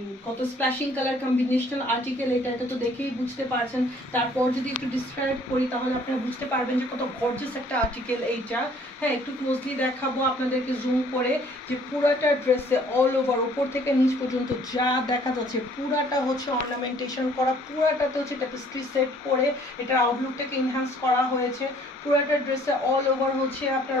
কত স্প্ল্যাশিং কালার কম্বিনেশনাল আর্টিকেল এটা তো দেখেই বুঝতে পারছেন। তারপর যদি একটু ডিসক্রাইব করি তাহলে আপনারা বুঝতে পারবেন যে কত গর্জিয়াস একটা আর্টিকেল এইটা। হ্যাঁ, একটু ক্লোজলি দেখাবো আপনাদেরকে জুম করে যে পুরাটা ড্রেসে অল ওভার উপর থেকে নিচ পর্যন্ত যা দেখা যাচ্ছে পুরাটা হচ্ছে অর্নামেন্টেশন করা, পুরাটাতে হচ্ছে ট্যাপেস্ট্রি সেট করে এটার আউটলুকটাকে এনহ্যান্স করা হয়েছে। পুরাটা ড্রেসে অল ওভার হচ্ছে আপনার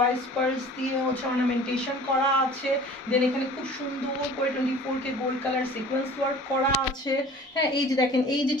রাইস পার্লস দিয়ে হচ্ছে অর্নামেন্টেশন করা আছে। দেন এখানে খুব সুন্দর করে 24K gold colour sequence work করা আছে। হ্যাঁ, এই যে দেখেন এই যে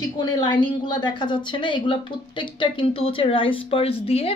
চিকনে লাইনিংগুলো দেখা যাচ্ছে না, এগুলা প্রত্যেকটা কিন্তু হচ্ছে রাইস পার্লস দিয়ে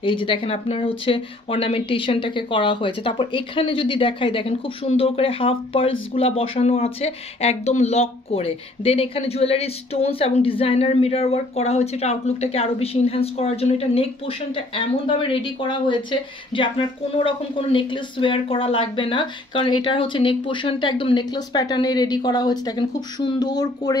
এই যে দেখেন আপনার হচ্ছে অর্নামেন্টেশনটাকে করা হয়েছে। তারপর এখানে যদি দেখাই দেখেন খুব সুন্দর করে হাফ পার্লসগুলা বসানো আছে একদম লক করে। দেন এখানে জুয়েলারি স্টোনস এবং ডিজাইনার মিরর ওয়ার্ক করা হয়েছে এটা আউটলুকটাকে আরো বেশি এনহ্যান্স করার জন্য। এটা নেক পোর্শনটা এমনভাবে রেডি করা হয়েছে যে আপনার কোনো রকম কোনো নেকলেস ওয়্যার করা লাগবে না, কারণ এটার হচ্ছে নেক পোর্শনটা একদম নেকলেস প্যাটার্নে রেডি করা হয়েছে। দেখেন খুব সুন্দর করে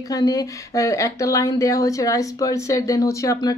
এখানে একটা লাইন দেওয়া হয়েছে রাইস পার্লসের, দেন হচ্ছে আপনার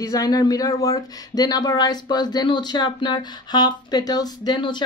ডিজাইনার মিরর ওয়ার্ক, দেন আবার রাইস পার্লস, দেন হচ্ছে আপনার হাফ পেটালস, দেন হচ্ছে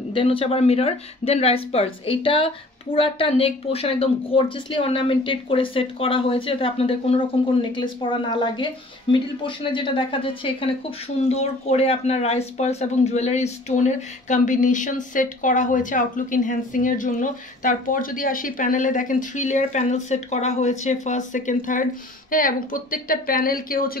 আবার মিরর, দেন রাইস পার্লস। এইটা পুরাটা নেক পোর্শন একদম গর্জিয়াসলি অর্নামেন্টেড করে সেট করা হয়েছে যাতে আপনাদের কোনো রকম কোনো নেকলেস পরা না লাগে। মিডল পোর্শনে যেটা দেখা যাচ্ছে এখানে খুব সুন্দর করে আপনার রাইস পার্লস এবং জুয়েলারি স্টোনের কম্বিনেশন সেট করা হয়েছে আউটলুক এনহ্যান্সিং এর জন্য। তারপর যদি আসি প্যানেলে দেখেন 3 লেয়ার প্যানেল সেট করা হয়েছে, ফার্স্ট, সেকেন্ড, থার্ড। হ্যাঁ, এবং প্রত্যেকটা প্যানেলকে হচ্ছে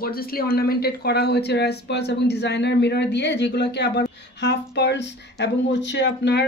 গর্জিয়াসলি অর্নামেন্টেড করা হয়েছে রাইস পার্লস এবং ডিজাইনার মিরর দিয়ে, যেগুলোকে আবার হাফ পার্লস এবং হচ্ছে আপনার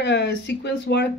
সিকোয়েন্স ওয়ার্ক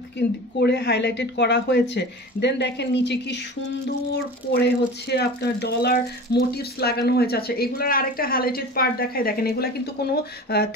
করে হাইলাইটেড করা হয়েছে। দেন দেখেন নিচে কি সুন্দর করে হচ্ছে আপনার ডলার মোটিভস লাগানো হয়েছে। আচ্ছা, এগুলার আরেকটা হাইলাইটেড পার্ট দেখায়, দেখেন এগুলা কিন্তু কোনো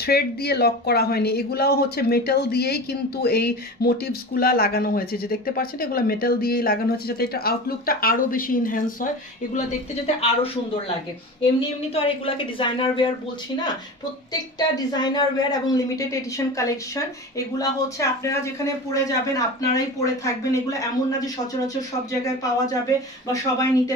থ্রেড দিয়ে লক করা হয়নি, এগুলাও হচ্ছে মেটাল দিয়েই কিন্তু এই মোটিভসগুলা লাগানো হয়েছে। যে দেখতে পাচ্ছেন এগুলো মেটাল দিয়েই লাগানো হয়েছে যাতে এটা আউটলুকটা আরো বেশি এনহ্যান্স হয়, এগুলো দেখতে যাতে আরো সুন্দর লাগে। এমনি তো আর এগুলাকে ডিজাইনার ওয়্যার বলছি না, প্রত্যেকটা ডিজাইনার ওয়্যার এবং লিমিটেড এডিশন কালেকশন এগুলা হচ্ছে আপনারা যেখানে পরে যাবেন আপনারাই পরে থাকবেন। এগুলো এমন না যে সচরাচর সব জায়গায় পাওয়া যাবে বা সবাই নিতে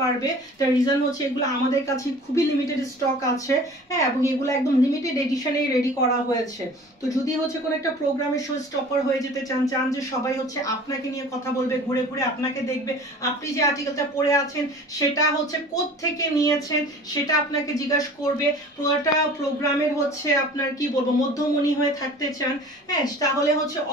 পারবে। তার রিজন হচ্ছে এগুলো আমাদের কাছে খুবই লিমিটেড স্টক আছে। হ্যাঁ, এবং এগুলো একদম লিমিটেড এডিশনেই রেডি করা হয়েছে। তো যদি হচ্ছে কোনো একটা প্রোগ্রামের শো স্টপার হয়ে যেতে চান যে সবাই হচ্ছে আপনাকে নিয়ে কথা বলবে, ঘুরে ঘুরে আপনাকে দেখবে, আপনি যে আর্টিকেলটা পরে আছেন সেটা হচ্ছে কোত্থেকে নিয়েছেন সেটা আপনাকে জিজ্ঞাসা করবে, পুরোটা প্রোগ্রামের হচ্ছে আপনার কি বলবো মধ্যমণি হয়ে থাকতে চান, হ্যাঁ, তাহলে হচ্ছে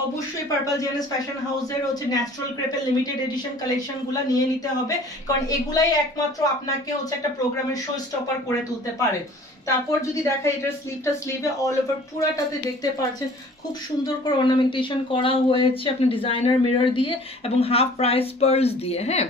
অবশ্যই পার্পল জেনেস ফ্যাশন হাউসের হচ্ছে ন্যাচারাল ক্রেপের লিমিটেড এডিশন কালেকশনগুলো নিয়ে নিতে হবে, কারণ এগুলাই একমাত্র আপনাকে হচ্ছে একটা প্রোগ্রামের শো স্টপার করে তুলতে পারে। তারপর যদি দেখা এটার স্লিভে অল ওভার পুরাটাতে দেখতে পাচ্ছেন খুব সুন্দর করে অর্নামেন্টেশন করা হয়েছে আপনার ডিজাইনার মিরর দিয়ে এবং হাফ রাইস পার্লস দিয়ে। হ্যাঁ,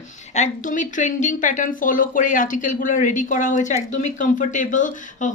একদমই ট্রেন্ডিং প্যাটার্ন ফলো করে এই আর্টিকেলগুলো রেডি করা হয়েছে, একদমই কমফোর্টেবল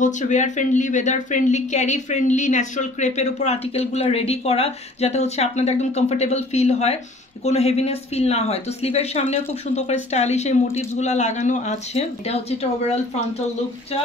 হচ্ছে wear friendly, weather friendly, carry friendly natural ক্রেপের উপর আর্টিকেলগুলো রেডি করা যাতে হচ্ছে আপনাদের একদম কমফোর্টেবল ফিল হয়, কোনো হেভিনেস ফিল না হয়। তো স্লিভের সামনেও খুব সুন্দর করে স্টাইলিশ এই মোটিভসগুলো লাগানো আছে। এটা হচ্ছে এটা ওভারঅল ফ্রন্টাল লুকটা,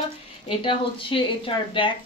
এটা হচ্ছে এটার ব্যাক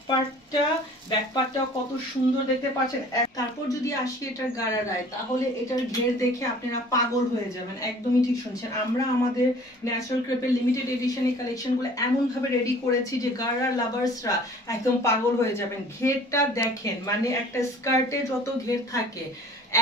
পার্টটাও কত সুন্দর দেখতে পাচ্ছেন। তারপর যদি আসি এটার গারারায় তাহলে এটার ঘের দেখে আপনারা পাগল হয়ে যাবেন। একদমই ঠিক শুনছেন, আমরা আমাদের ন্যাচারাল ক্রেপের লিমিটেড এডিশন এই কালেকশনগুলো এমনভাবে রেডি করেছি যে গারার লাভার্সরা একদম পাগল হয়ে যাবেন। ঘেরটা দেখেন, মানে একটা স্কার্টে যত ঘের থাকে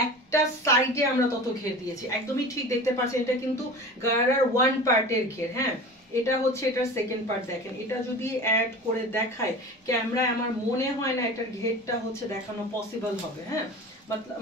একটা সাইডে আমরা তত ঘের দিয়েছি, একদমই ঠিক দেখতে পাচ্ছেন। এটা কিন্তু গারার ওয়ান পার্টের ঘের। হ্যাঁ, এটা হচ্ছে এটার সেকেন্ড পার্ট। দেখেন এটা যদি অ্যাড করে দেখায় ক্যামেরায় আমার মনে হয় না এটার ঘেরটা হচ্ছে দেখানো পসিবল হবে। হ্যাঁ,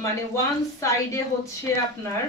মানে ওয়ান সাইডে হচ্ছে আপনার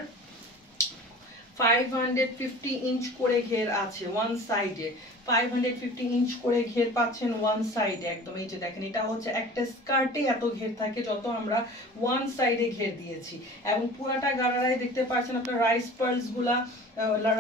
550 ইঞ্চ করে ঘের আছে ওয়ান সাইডে, 550 ইঞ্চ করে ঘের পাচ্ছেন ওয়ান সাইডে একদম। এই যে দেখেন এটা হচ্ছে একটা স্কার্টে এত ঘের থাকে যত আমরা ওয়ান সাইডে ঘের দিয়েছি, এবং পুরাটা গারারায় দেখতে পাচ্ছেন আপনার রাইস পার্লস গুলা,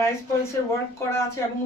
রাইস পার্লস এর ওয়ার্ক করা আছে, এবং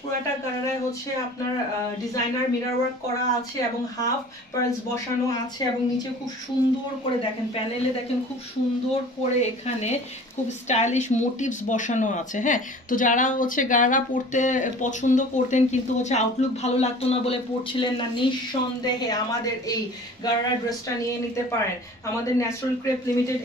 পুরাটা গারারায় হচ্ছে আপনার ডিজাইনার মিরর ওয়ার্ক করা আছে এবং হাফ পার্লস বসানো আছে, এবং নিচে খুব সুন্দর করে দেখেন প্যানেলে দেখেন খুব সুন্দর করে এখানে খুব স্টাইলিশ মোটিভস বসানো আছে। হ্যাঁ, তো যারা হচ্ছে গারারা পরতে পছন্দ করতেন কিন্তু হচ্ছে আউটলুক ভালো লাগতো না বলে পরছিলেন না, নিঃসন্দেহে আমাদের এই গারারা ড্রেসটা নিয়ে নিতে পারেন। আমাদের ন্যাচারাল ক্রেপ লিমিটেড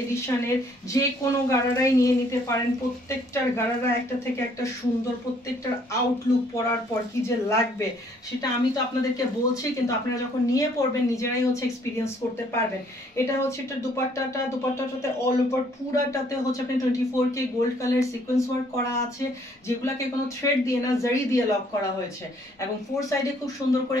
এডিশনের যে কোনো গারারাই নিয়ে নিতে পারেন। প্রত্যেকটার গারারা একটা থেকে একটা সুন্দর, প্রত্যেকটার আউটলুক পরার পর কি যে লাগবে সেটা আমি তো আপনাদেরকে বলছি, কিন্তু আপনারা যখন নিয়ে পড়বেন নিজেরাই হচ্ছে এক্সপিরিয়েন্স করতে পারবেন। এটা হচ্ছে একটা দুপাট্টাটাতে অল ওভার পুরাটাতে হচ্ছে আপনি 24K gold colour sequence work করা আছে, যেগুলাকে কোনো থ্রেড দিয়ে না জারি দিয়ে লক করা হয়েছে, এবং ফোর সাইডে খুব সুন্দর করে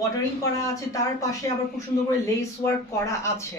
বর্ডারিং করা আছে, তার পাশে আবার খুব সুন্দর করে লেস ওয়ার্ক করা আছে।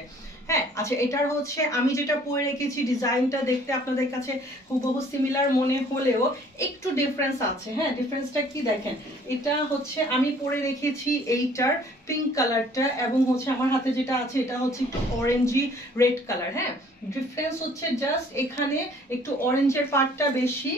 হ্যাঁ, আচ্ছা, এটার হচ্ছে আমি যেটা পরে রেখেছি ডিজাইনটা দেখতে আপনাদের কাছে হুবহু সিমিলার মনে হলেও একটু ডিফারেন্স আছে। হ্যাঁ, ডিফারেন্সটা কি দেখেন, এটা হচ্ছে আমি পরে রেখেছি এইটার পিঙ্ক কালারটা, এবং হচ্ছে আমার হাতে যেটা আছে এটা হচ্ছে একটু অরেঞ্জি রেড কালার। হ্যাঁ, ডিফারেন্স হচ্ছে জাস্ট এখানে একটু অরেঞ্জের পার্টটা বেশি,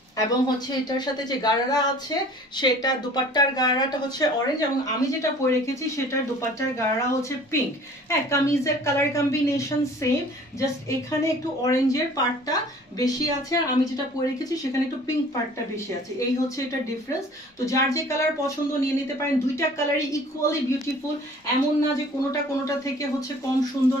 এবং হচ্ছে এটার সাথে যে গারারা আছে সেটা দুপাট্টার গারারাটা হচ্ছে অরেঞ্জ, এবং আমি যেটা পরে রেখেছি সেটার দুপাট্টার গারারা হচ্ছে পিঙ্ক। হ্যাঁ, কামিজের কালার কম্বিনেশন সেম, জাস্ট এখানে একটু অরেঞ্জের পার্টটা বেশি আছে, আর আমি যেটা পরে রেখেছি সেখানে একটু পিঙ্ক পার্টটা বেশি আছে। এই হচ্ছে এটা ডিফারেন্স। তো যার যে কালার পছন্দ নিয়ে নিতে পারেন। দুইটা কালারই ইকুয়ালি বিউটিফুল, এমন না যে কোনোটা থেকে হচ্ছে কম সুন্দর।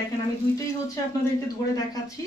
দেখেন আমি দুইটাই হচ্ছে আপনাদেরকে ধরে দেখাচ্ছি।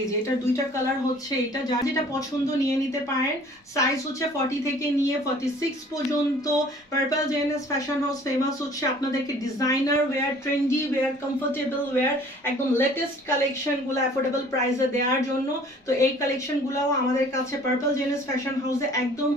এই যে এটা দুইটা কালার হচ্ছে, এটা যার যেটা পছন্দ নিয়ে নিতে পারেন। সাইজ হচ্ছে 40 থেকে নিয়ে 46 পর্যন্ত। পার্পল জেনেস ফ্যাশন হাউস ফেমাস হচ্ছে আপনাদেরকে designer wear, trendy wear, comfortable wear, একদম লেটেস্ট কালেকশনগুলো অ্যাফোর্ডেবল প্রাইসে দেওয়ার জন্য। তো এই কালেকশনগুলোও আমাদের কাছে পার্পল জেনেস ফ্যাশন হাউসে একদম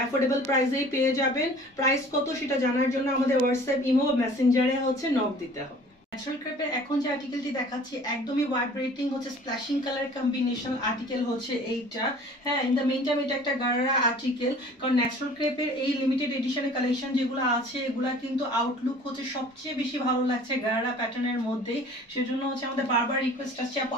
অ্যাফোর্ডেবল প্রাইসেই পেয়ে যাবেন। প্রাইস কত সেটা জানার জন্য আমাদের হোয়াটসঅ্যাপ, ইমো, মেসেঞ্জারে হচ্ছে নক দিতে হবে। ন্যাচারাল ক্রেপের এখন যে আর্টিকেলটি দেখাচ্ছি একদমই ভাইব্রেটিং হচ্ছে স্প্ল্যাশিং কালার কম্বিনেশন আর্টিকেল হচ্ছে এইটা। হ্যাঁ, ইন দ্য মেইন টাইম এটা একটা গারারা আর্টিকেল, কারণ ন্যাচারাল ক্রেপের এই লিমিটেড এডিশনের কালেকশন যেগুলো আছে এগুলা কিন্তু আউটলুক হচ্ছে সবচেয়ে বেশি ভালো লাগছে গারারা প্যাটার্নের মধ্যেই। সেজন্য হচ্ছে আমাদের বারবার রিকোয়েস্ট আসছে আপু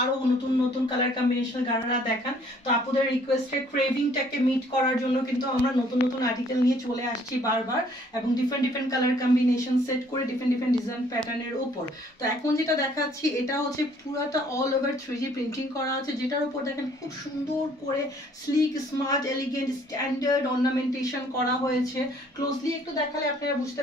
আরো নতুন নতুন কালার কম্বিনেশন গারারা দেখান। তো আপুদের রিকোয়েস্টের ক্রেভিংটাকে মিট করার জন্য কিন্তু আমরা নতুন নতুন আর্টিকেল নিয়ে চলে আসছি বারবার, এবং ডিফারেন্ট কালার কম্বিনেশন সেট করে ডিফারেন্ট ডিজাইন প্যাটার্নের উপর। তো এখন যেটা দেখাচ্ছি এটা হচ্ছে পুরাটা অল ওভার 3D প্রিন্টিং করা আছে, যেটার উপর দেখেন খুব সুন্দর করে slick, smart, elegant, standard ornamentation করা হয়েছে। ক্লোজলি একটু দেখালে আপনারা বুঝতে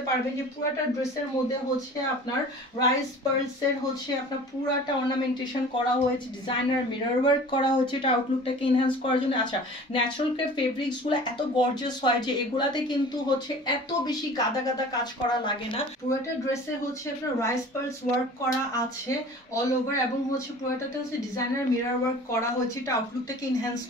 পারবেন যে পুরাটা ড্রেসের মধ্যে হচ্ছে আপনার রাইস পার্লসের হচ্ছে আপনার পুরাটা অর্নামেন্টেশন করা হয়েছে, ডিজাইনার মিরর ওয়ার্ক করা হয়েছে এটা আউটলুকটাকে এনহ্যান্স করার জন্য। আচ্ছা, ন্যাচারাল ক্রেপ ফেব্রিক্সগুলো এত গর্জিয়াস হয় যে এগুলাতে কিন্তু হচ্ছে এত বেশি গাদা কাজ করা লাগে না। পুরাটা ড্রেসে হচ্ছে আপনার রাইস পার্লস ওয়ার্ক করা আছে অল ওভার, এবং হচ্ছে পুরোটাতে হচ্ছে ডিজাইনার মিরর ওয়ার্ক করা হয়েছে এটা আউটলুকটাকে এনহ্যান্স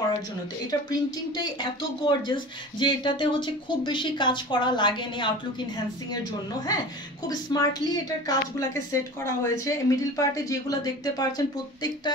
করার জন্য। তো এটা প্রিন্টিংটাই এত গর্জিয়াস যে এটাতে হচ্ছে খুব বেশি কাজ করা লাগেনি আউটলুক এনহ্যান্সিং এর জন্য। হ্যাঁ, খুব স্মার্টলি এটার কাজগুলোকে সেট করা হয়েছে। মিডল পার্টে যেগুলো দেখতে পাচ্ছেন প্রত্যেকটা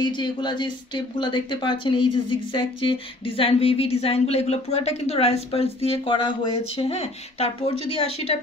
এই যে এগুলা যে স্টেপগুলো দেখতে পাচ্ছেন, এই যে জিগজ্যাগ যে ডিজাইন, ওয়েভি ডিজাইনগুলো, এগুলো পুরোটা কিন্তু রাইস পার্লস দিয়ে করা হয়েছে। হ্যাঁ, তারপর যদি আসি এটা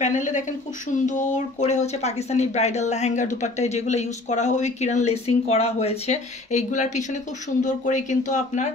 প্যানেলে দেখেন খুব সুন্দর করে হচ্ছে পাকিস্তানি ব্রাইডাল লেহেঙ্গার দুপাট্টায় যেগুলো ইউজ করা হয় কিরণ লেসিং করা হয়েছে। এইগুলার পিছনে খুব সুন্দর করে কিন্তু আপনার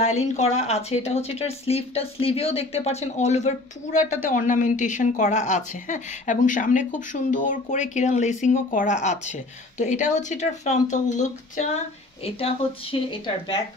লাইলিন করা আছে। এটা হচ্ছে এটার স্লিভেও দেখতে পাচ্ছেন অল ওভার পুরাটাতে অর্নামেন্টেশন করা আছে। হ্যাঁ, এবং সামনে খুব সুন্দর করে কিরণ লেসিংও করা আছে। তো এটা হচ্ছে এটার ফ্রন্টাল লুকটা। এটা হচ্ছে এটার ব্যাক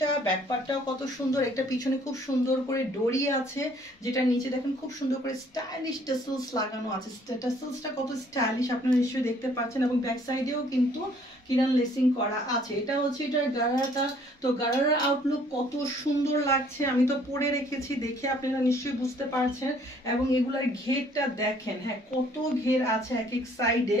পার্টটাও কত সুন্দর। এটা পিছনে খুব সুন্দর করে ডরি আছে, যেটা নিচে দেখেন খুব সুন্দর করে স্টাইলিশ টেসেলস লাগানো আছে। টেসেলসটা কত স্টাইলিশ আপনারা নিশ্চয়ই দেখতে পাচ্ছেন, এবং ব্যাক সাইডেও কিন্তু কিরণ লেসিং করা আছে। এটা হচ্ছে এটার গারারাটা। তো গারারার আউটলুক কত সুন্দর লাগছে, আমি তো পরে রেখেছি, দেখে আপনারা নিশ্চয়ই বুঝতে পারছেন। এবং এগুলার ঘেরটা দেখেন, হ্যাঁ কত ঘের আছে এক এক সাইডে,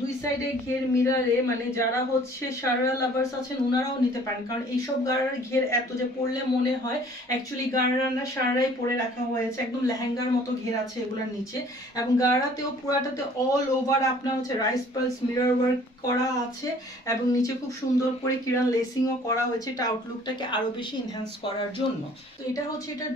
দুই সাইডে ঘের মিরারে, মানে যারা হচ্ছে সারা লাভার্স আছেন ওনারাও নিতে পারেন, কারণ এইসব গারার ঘের এত যে পরলে মনে হয় অ্যাকচুয়ালি গারারা না, সারারাই পরে রাখা হয়েছে, একদম লেহেঙ্গার মতো ঘের আছে এগুলার নিচে। এবং গারারাতেও পুরাটাতে অল ওভার আপনার হচ্ছে রাইস পার্লস মিরর ওয়ার্ক করা আছে এবং নিচে খুব সুন্দর করে কিরান লেসিংও করা হয়েছে, এটা আউটলুকটাকে আরো বেশি এনহ্যান্স করার জন্য। তো এটা হচ্ছে এটার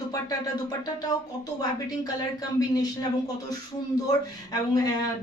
দোপাট্টাটাও কত ভাইব্রেটিং কালার কম্বিনেশন এবং কত সুন্দর, এবং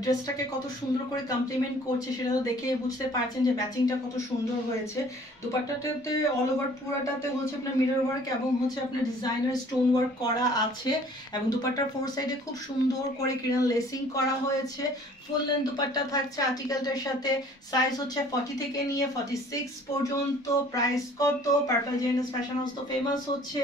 ড্রেসটাকে কত সুন্দর করে কমপ্লিমেন্ট করছে সেটা তো দেখে বুঝতে পারছেন যে ম্যাচিংটা কত সুন্দর হয়েছে। দোপাট্টাটাতে অল ওভার পুরাটাতে হচ্ছে আপনার মিরর ওয়ার্ক এবং হচ্ছে আপনার ডিজাইনার স্টোন ওয়ার্ক করা আছে, এবং দোপাট্টার ফোর সাইডে খুব সুন্দর করে কিরান লেসিং করা হয়েছে। ফুল লেন্থ দোপাট্টা থাকছে আর্টিকেলটার সাথে, সাইজ হচ্ছে 40 থেকে নিয়ে 46 পর্যন্ত। প্রাইস কত? পার্পল জেনেস ফ্যাশন হাউস তো ফেমাস হচ্ছে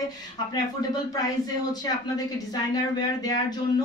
আপনার অ্যাফোর্ডেবল প্রাইসে হচ্ছে আপনাদেরকে ডিজাইনার ওয়্যার দেওয়ার জন্য।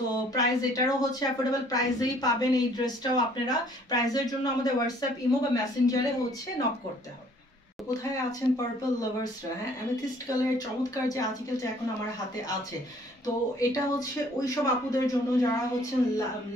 তো প্রাইস এটারও হচ্ছে অ্যাফোর্ডেবল প্রাইসেই পাবেন এই ড্রেসটাও আপনারা। প্রাইসের জন্য আমাদের হোয়াটসঅ্যাপ, ইমো বা মেসেঞ্জারে হচ্ছে নক করতে হবে। কোথায় আছেন পার্পল লাভার্সরা? হ্যাঁ, অ্যামেথিস্ট কালারের চমৎকার যে আর্টিকেলটা এখন আমার হাতে আছে, তো এটা হচ্ছে ওই সব আপুদের জন্য যারা হচ্ছে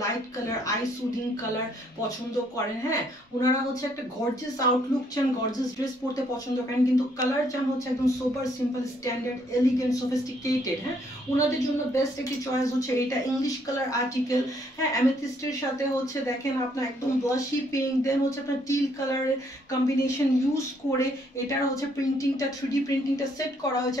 light colour, I soothing colour পছন্দ করেন। হ্যাঁ, ওনারা হচ্ছে একটা গর্জিয়াস আউটলুক চান, গর্জিয়াস ড্রেস পরতে পছন্দ করেন, কিন্তু কালার চান হচ্ছে একদম super simple, standard, elegant, sophisticated. হ্যাঁ, ওনাদের জন্য বেস্ট একটি চয়েস হচ্ছে এটা ইংলিশ কালার আর্টিকেল। হ্যাঁ, অ্যামেথিস্টের সাথে হচ্ছে দেখেন আপনার একদম ব্লাশি পিঙ্ক, দেন হচ্ছে আপনার টিল কালারের কম্বিনেশন ইউজ করে এটার হচ্ছে প্রিন্টিংটা, 3D প্রিন্টিংটা সেট করা হয়েছে,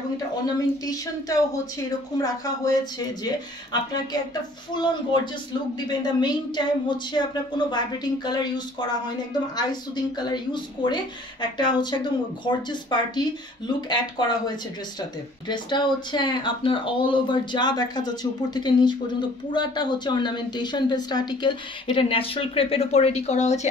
এবং এটা অর্নামেন্টেশনটাও হচ্ছে এরকম রাখা হয়েছে যে আপনাকে একটা ফুল অন গর্জিয়াস লুক দিবে। দ্য মেইন টাইম হচ্ছে আপনার কোনো ভাইব্রেটিং কালার ইউজ করা হয়নি, একদম আই সুদিং কালার ইউজ করে একটা হচ্ছে একদম গর্জিয়াস পার্টি লুক অ্যাড করা হয়েছে ড্রেসটাতে। ড্রেসটা হচ্ছে আপনার অল ওভার যা দেখা যাচ্ছে উপর থেকে নিচ পর্যন্ত পুরাটা হচ্ছে অর্নামেন্টেশন বেসড আর্টিকেল। এটা ন্যাচারাল ক্রেপের উপর রেডি করা হয়েছে,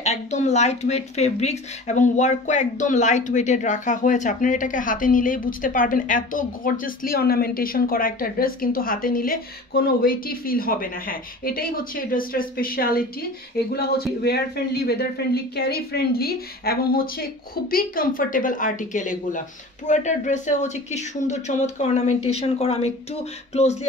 একদম লাইট ওয়েট ফেব্রিক্স এবং ওয়ার্কও একদম লাইট ওয়েটেড রাখা হয়েছে। আপনারা এটাকে হাতে নিলেই বুঝতে পারবেন এত গর্জিয়াসলি অর্নামেন্টেশন করা একটা ড্রেস, কিন্তু হাতে নিলে কোনো ওয়েটই ফিল হবে না। হ্যাঁ, এটাই হচ্ছে এই ড্রেসটার স্পেশালিটি। এগুলা হচ্ছে wear friendly, weather friendly, carry friendly এবং হচ্ছে খুবই কমফোর্টেবল আর্টিকেল এগুলা। পুরোটা ড্রেসে হচ্ছে কি সুন্দর চমৎকার অর্নামেন্টেশন করা। আমি একটু ক্লোজলি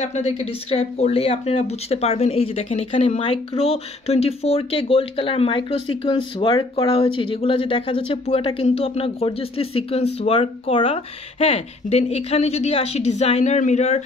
আপনাদেরকে ডিসক্রাইব করলেই আপনারা বুঝতে পারবেন। এই যে দেখেন এখানে micro 24K gold colour micro sequence work করা হয়েছে, যেগুলো যে দেখা যাচ্ছে পুরোটা কিন্তু আপনার গর্জিয়াসলি সিকোয়েন্স ওয়ার্ক করা। হ্যাঁ, দেন এখানে যদি আসি ডিজাইনার মিরর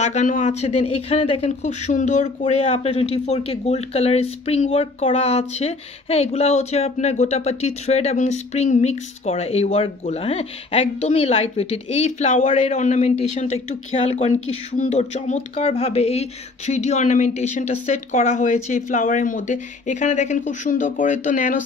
লাগানো আছে, দেন এখানে দেখেন খুব সুন্দর করে আপনার 24K গোল্ড কালারের স্প্রিং ওয়ার্ক করা আছে। হ্যাঁ, এগুলা হচ্ছে আপনার গোটাপাটি থ্রেড এবং স্প্রিং মিক্স করা এই ওয়ার্কগুলো। হ্যাঁ, একদমই লাইট ওয়েটেড। এই ফ্লাওয়ারের অর্নামেন্টেশনটা একটু খেয়াল করেন, কি সুন্দর চমৎকারভাবে এই 3D অর্নামেন্টেশনটা সেট করা হয়েছে এই ফ্লাওয়ারের মধ্যে। এখানে দেখেন খুব সুন্দর করে তো ন্যানো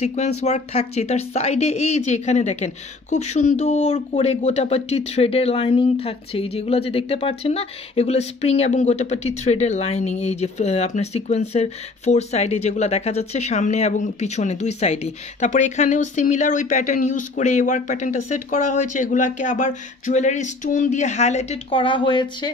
সিকোয়েন্স ওয়ার্ক থাকছে, তার সাইডে এই যে এখানে দেখেন খুব সুন্দর করে গোটাপাটি থ্রেডের লাইনিং থাকছে। এই যেগুলো যে দেখতে পাচ্ছেন না, এগুলো স্প্রিং এবং গোটাপাটি থ্রেডের লাইনিং। এই যে আপনার সিকোয়েন্সের ফোর সাইডে যেগুলো দেখা যাচ্ছে সামনে এবং পিছনে দুই সাইডে। তারপর এখানেও সিমিলার ওই প্যাটার্ন ইউজ করে এই ওয়ার্ক প্যাটার্নটা সেট করা হয়েছে। এগুলাকে আবার জুয়েলারি স্টোন দিয়ে হাইলাইটেড করা হয়েছে।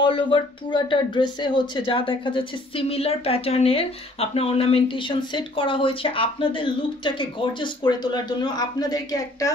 অল ওভার পুরাটা ড্রেসে হচ্ছে যা দেখা যাচ্ছে সিমিলার প্যাটার্নের আপনার অর্নামেন্টেশন সেট করা হয়েছে আপনাদের লুকটাকে গর্জিয়াস করে তোলার জন্য, আপনাদেরকে একটা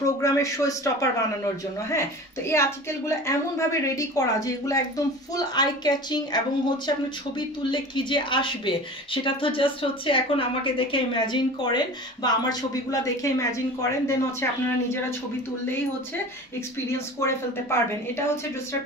প্রোগ্রামের শো স্টপার বানানোর জন্য। হ্যাঁ, তো এই আর্টিকেলগুলো এমনভাবে রেডি করা যে এগুলো একদম ফুল আই ক্যাচিং, এবং হচ্ছে আপনার ছবি তুললে কি যে আসবে সেটা তো জাস্ট হচ্ছে এখন আমাকে দেখে ইম্যাজিন করেন বা আমার ছবিগুলো দেখে ইম্যাজিন করেন, দেন হচ্ছে আপনারা নিজেরা ছবি তুললেই হচ্ছে এক্সপিরিয়েন্স করে ফেলতে পারবেন। এটা হচ্ছে ড্রেসটার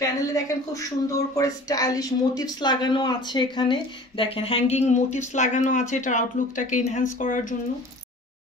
প্যানেলে দেখেন খুব সুন্দর করে স্টাইলিশ মোটিভস লাগানো আছে। এখানে দেখেন হ্যাঙ্গিং মোটিভস লাগানো আছে এটা আউটলুকটাকে এনহ্যান্স করার জন্য।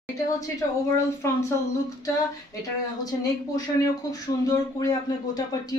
এটা হচ্ছে এটা ওভারঅল ফ্রন্টাল লুকটা। এটা হচ্ছে নেক পোর্শনেও খুব সুন্দর করে আপনার গোটাপাটি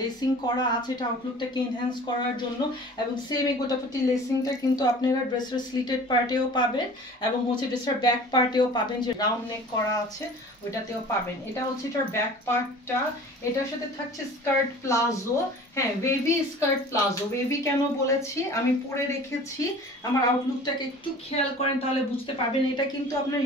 লেসিং করা আছে এটা আউটলুকটাকে এনহ্যান্স করার জন্য, এবং সেম এই গোটাপাটি লেসিংটা কিন্তু আপনারা ড্রেসের স্লিটেড পার্টেও পাবেন এবং হচ্ছে ড্রেসের ব্যাক পার্টেও পাবেন, যে রাউন্ড নেক করা আছে ওইটাতেও পাবেন। এটা হচ্ছে এটার ব্যাক পার্টটা, এটার সাথে থাকছে স্কার্ট প্লাজো। হ্যাঁ, বেবি স্কার্ট প্লাজো। বেবি কেন বলেছি, আমি পরে রেখেছি, আমার আউটলুকটাকে একটু খেয়াল করেন তাহলে বুঝতে পারবেন। এটা কিন্তু আপনার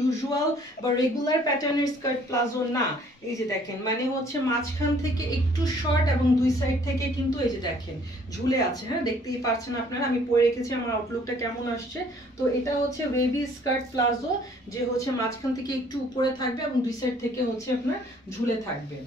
ইউজুয়াল বা রেগুলার প্যাটার্নের স্কার্ট প্লাজো না। এই যে দেখেন মানে হচ্ছে মাঝখান থেকে একটু শর্ট এবং দুই সাইড থেকে কিন্তু এই যে দেখেন ঝুলে আছে। হ্যাঁ, দেখতেই পাচ্ছেন আপনারা, আমি পরে রেখেছি, আমার আউটলুকটা কেমন আসছে। তো এটা হচ্ছে বেবি স্কার্ট প্লাজো, যে হচ্ছে মাঝখান থেকে একটু উপরে থাকবে এবং দুই সাইড থেকে হচ্ছে আপনার ঝুলে থাকবে।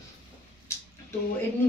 তো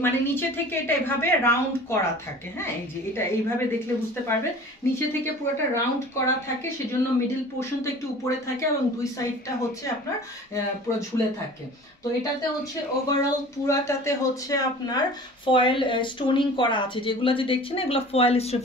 মানে নিচে থেকে এটা এভাবে রাউন্ড করা থাকে, হ্যাঁ এই যে এটা এইভাবে দেখলে বুঝতে পারবেন নিচে থেকে পুরোটা রাউন্ড করা থাকে, সেজন্য মিডল পোর্শনটা একটু উপরে থাকে এবং দুই সাইডটা হচ্ছে আপনার পুরো ঝুলে থাকে। তো এটাতে হচ্ছে ওভারঅল পুরাটাতে হচ্ছে আপনার ফয়েল স্টোনিং করা আছে, যেগুলো যে দেখছেন এগুলো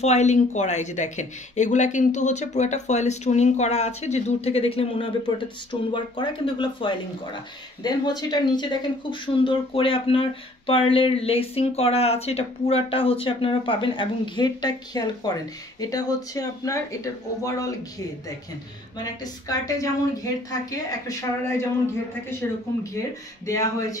ফয়েলিং করা, এই যে দেখেন এগুলা কিন্তু হচ্ছে পুরোটা ফয়েল স্টোনিং করা আছে, যে দূর থেকে দেখলে মনে হবে পুরোটাতে স্টোন ওয়ার্ক করা, কিন্তু এগুলো ফয়েলিং করা। দেন হচ্ছে এটার নিচে দেখেন খুব সুন্দর করে আপনার পার্লের লেসিং করা আছে, এটা পুরাটা হচ্ছে আপনারা পাবেন। এবং ঘেরটা খেয়াল করেন, এটা হচ্ছে আপনার এটার ওভারঅল ঘের দেখেন, মানে একটা স্কার্টে যেমন ঘের থাকে, একটা সারারায় যেমন ঘের থাকে, সেরকম ঘের দেয়া হয়েছে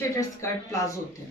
এটার স্কার্ট প্লাজোতে।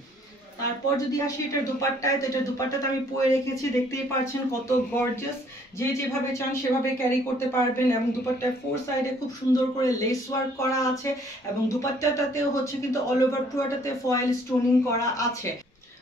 তারপর যদি আসি এটার দুপাট্টায়, তো এটার দুপাট্টাতে আমি পরে রেখেছি, দেখতেই পাচ্ছেন কত গর্জিয়াস, যে যেভাবে চান সেভাবে ক্যারি করতে পারবেন। এবং দুপাট্টার ফোর সাইডে খুব সুন্দর করে লেস ওয়ার্ক করা আছে, এবং দুপাট্টাটাতেও হচ্ছে কিন্তু অল ওভার পুরোটাতে ফয়েল স্টোনিং করা আছে।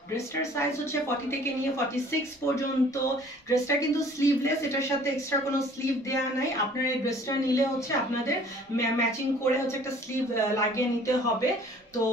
ড্রেসটার সাইজ হচ্ছে 40 থেকে নিয়ে 46 পর্যন্ত। ড্রেসটা কিন্তু স্লিভলেস, এটার সাথে এক্সট্রা কোনো স্লিভ দেয়া নাই। আপনারা এই ড্রেসটা নিলে হচ্ছে আপনাদের ম্যাচিং করে হচ্ছে একটা স্লিভ লাগিয়ে নিতে হবে। তো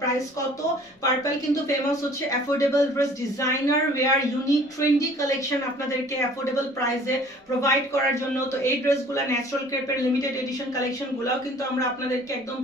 প্রাইস কত? পার্পল কিন্তু ফেমাস হচ্ছে affordable dress, designer wear, unique trendy collection আপনাদেরকে অ্যাফোর্ডেবল প্রাইসে প্রোভাইড করার জন্য। তো এই ড্রেসগুলো ন্যাচারাল ক্রেপের লিমিটেড এডিশন কালেকশনগুলোও কিন্তু আমরা আপনাদেরকে একদম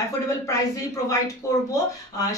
অ্যাফোর্ডেবল প্রাইসেই প্রোভাইড করব,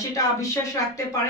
সেটা বিশ্বাস রাখতে পারেন।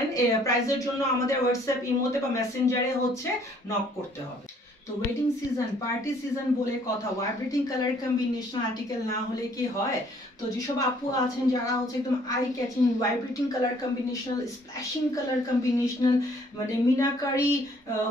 প্রাইসের জন্য আমাদের হোয়াটসঅ্যাপ, ইমোতে বা মেসেঞ্জারে হচ্ছে নক করতে হবে। তো ওয়েডিং সিজন, পার্টি সিজন বলে কথা, ভাইব্রেটিং কালার কম্বিনেশন আর্টিকেল না হলে কি হয়? তো যেসব আপু আছেন যারা হচ্ছে একদম eye catching vibrating colour combinational, splashing colour combinational, মানে মিনাকারি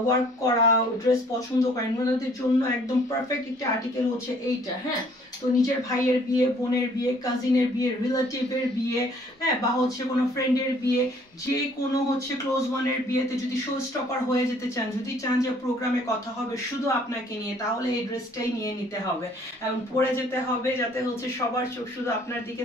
ওয়ার্ক করা ড্রেস পছন্দ করেন, ওনাদের জন্য একদম পারফেক্ট একটা আর্টিকেল হচ্ছে এইটা। হ্যাঁ, তো নিজের ভাইয়ের বিয়ে, বোনের বিয়ে, কাজিনের বিয়ে, রিলেটিভের বিয়ে, হ্যাঁ, বা হচ্ছে কোনো ফ্রেন্ডের বিয়ে, যে কোনো হচ্ছে ক্লোজ ওয়ানের বিয়েতে যদি শো স্টপার হয়ে যেতে চান, যদি চান যে প্রোগ্রামে কথা হবে শুধু আপনাকে নিয়ে, তাহলে এই ড্রেসটাই নিয়ে নিতে হবে এবং পরে যেতে হবে, যাতে হচ্ছে সবার চোখ শুধু আপনার দিকে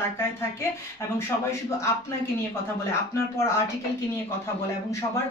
তাকায় থাকে এবং সবাই শুধু আপনাকে নিয়ে কথা বলে, আপনার পর আর্টিকেলকে নিয়ে কথা বলে এবং সবার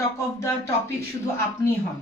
টক অফ দ্য টপিক শুধু আপনি হন।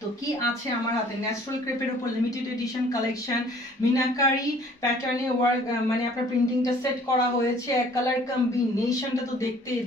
তো কি আছে আমার হাতে? ন্যাচারাল ক্রেপের উপর লিমিটেড এডিশন কালেকশন, মিনাকারি প্যাটার্নে ওয়ার্ক, মানে আপনার প্রিন্টিংটা সেট করা হয়েছে, কালার কম্বিনেশনটা তো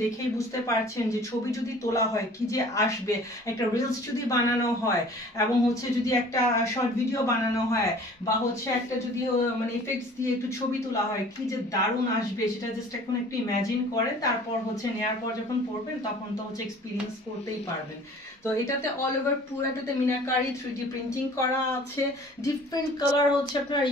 দেখেই বুঝতে পারছেন যে ছবি যদি তোলা হয় কি যে আসবে, একটা রিলস যদি বানানো হয় এবং হচ্ছে যদি একটা শর্ট ভিডিও বানানো হয় বা হচ্ছে একটা যদি মানে ইফেক্টস দিয়ে একটু ছবি তোলা হয়, কি যে দারুণ আসবে সেটা জাস্ট এখন একটু ইমাজিন করেন, তারপর হচ্ছে নেওয়ার পর যখন পড়বেন তখন তো হচ্ছে এক্সপিরিয়েন্স করতেই পারবেন। তো এটাতে অল ওভার পুরাটাতে মিনাকারি 3D প্রিন্টিং করা আছে, ডিফারেন্ট কালার হচ্ছে আপনার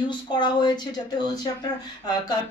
ইউজ করা হয়েছে, যাতে হচ্ছে আপনার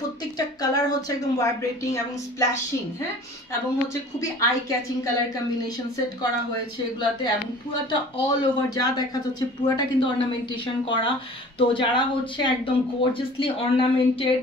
প্রত্যেকটা কালার হচ্ছে একদম ভাইব্রেটিং এবং স্প্ল্যাশিং, হ্যাঁ, এবং হচ্ছে খুবই eye catching colour combination set করা হয়েছে এগুলাতে। এবং পুরাটা অল ওভার যা দেখা যাচ্ছে পুরাটা কিন্তু অর্নামেন্টেশন করা। তো যারা হচ্ছে একদম gorgeously অর্নামেন্টেড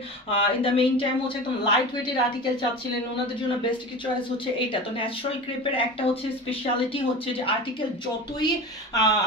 in the main time হচ্ছে একদম লাইট ওয়েটেড আর্টিকেল চাচ্ছিলেন, ওনাদের জন্য বেস্ট একটা চয়েস হচ্ছে এইটা। তো ন্যাচারাল ক্রেপের একটা হচ্ছে স্পেশালিটি হচ্ছে যে আর্টিকেল যতই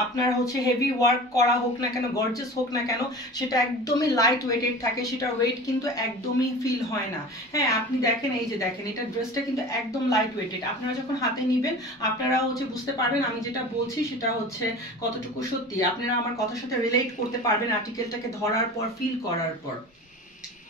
আপনার হচ্ছে হেভি ওয়ার্ক করা হোক না কেন, গর্জিয়াস হোক না কেন, সেটা একদমই লাইট ওয়েটেড থাকে, সেটার ওয়েট কিন্তু একদমই ফিল হয় না। হ্যাঁ, আপনি দেখেন, এই যে দেখেন এটা ড্রেসটা কিন্তু একদম লাইট ওয়েটেড, আপনারা যখন হাতে নেবেন আপনারা হচ্ছে বুঝতে পারবেন আমি যেটা বলছি সেটা হচ্ছে কতটুকু সত্যি, আপনারা আমার কথার সাথে রিলেট করতে পারবেন আর্টিকেলটাকে ধরার পর, ফিল করার পর।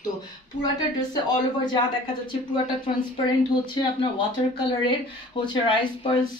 তো পুরাটা ড্রেসে অল ওভার যা দেখা যাচ্ছে পুরাটা ট্রান্সপারেন্ট হচ্ছে আপনার ওয়াটার কালারের হচ্ছে রাইস পার্লস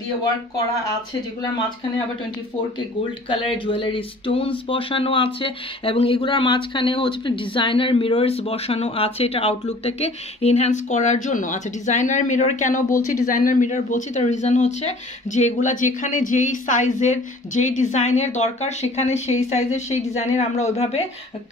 দিয়ে ওয়ার্ক করা আছে, যেগুলোর মাঝখানে আবার 24K গোল্ড কালারের জুয়েলারি স্টোনস বসানো আছে এবং এগুলোর মাঝখানে হচ্ছে ডিজাইনার মিরর্স বসানো আছে, এটা আউটলুকটাকে এনহ্যান্স করার জন্য। আচ্ছা, ডিজাইনার মিরর কেন বলছি? ডিজাইনার মিরর বলছি তার রিজন হচ্ছে যে এগুলা যেখানে যেই সাইজের যেই ডিজাইনের দরকার সেখানে সেই সাইজের সেই ডিজাইনের আমরা ওইভাবে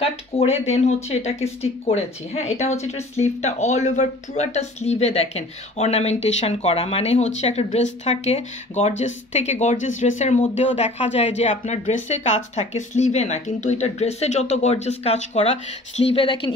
কাট করে দেন হচ্ছে এটাকে স্টিক করেছি। হ্যাঁ, এটা হচ্ছে এটার স্লিভটা অল ওভার পুরোটা স্লিভে দেখেন অর্নামেন্টেশন করা, মানে হচ্ছে একটা ড্রেস থাকে গর্জিয়াস থেকে গর্জিয়াস ড্রেসের মধ্যেও দেখা যায় যে আপনার ড্রেসে কাজ থাকে, স্লিভে না, কিন্তু এটা ড্রেসে যত গর্জিয়াস কাজ করা স্লিভে দেখেন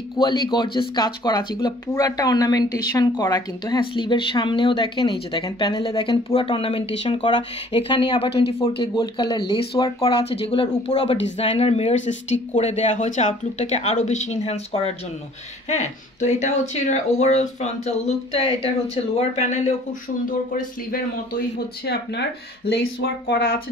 ইকুয়ালি গর্জিয়াস কাজ করা আছে, এগুলো পুরাটা অর্নামেন্টেশন করা কিন্তু। হ্যাঁ, স্লিভের সামনেও দেখেন, এই যে দেখেন প্যানেলে দেখেন পুরাটা অর্নামেন্টেশন করা, এখানে আবার 24K gold colour less work করা আছে, যেগুলোর উপর আবার ডিজাইনার মিরর্স স্টিক করে দেওয়া হয়েছে আউটলুকটাকে আরো বেশি এনহ্যান্স করার জন্য। হ্যাঁ, তো এটা হচ্ছে এটার ওভারঅল ফ্রন্টাল লুকটা। এটার হচ্ছে লোয়ার প্যানেলেও খুব সুন্দর করে স্লিভের মতোই হচ্ছে আপনার লেস ওয়ার্ক করা আছে,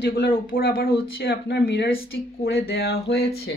যেগুলোর উপর আবার হচ্ছে আপনার মিরর স্টিক করে দেওয়া হয়েছে।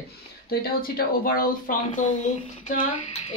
তো এটা হচ্ছে এটা ওভারঅল ফ্রন্টাল লুকটা,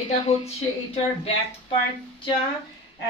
এটা হচ্ছে এটার ব্যাক পার্টটা,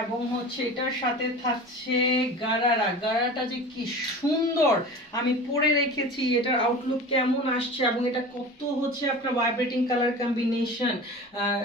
এবং হচ্ছে এটার সাথে থাকছে গারাটা যে কি সুন্দর আমি পরে রেখেছি, এটার আউটলুক কেমন আসছে এবং এটা কত হচ্ছে আপনার ভাইব্রেটিং কালার কম্বিনেশন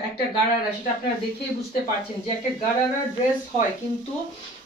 একটা গারারা, সেটা আপনারা দেখেই বুঝতে পারছেন যে একটা গারারা ড্রেস হয় কিন্তু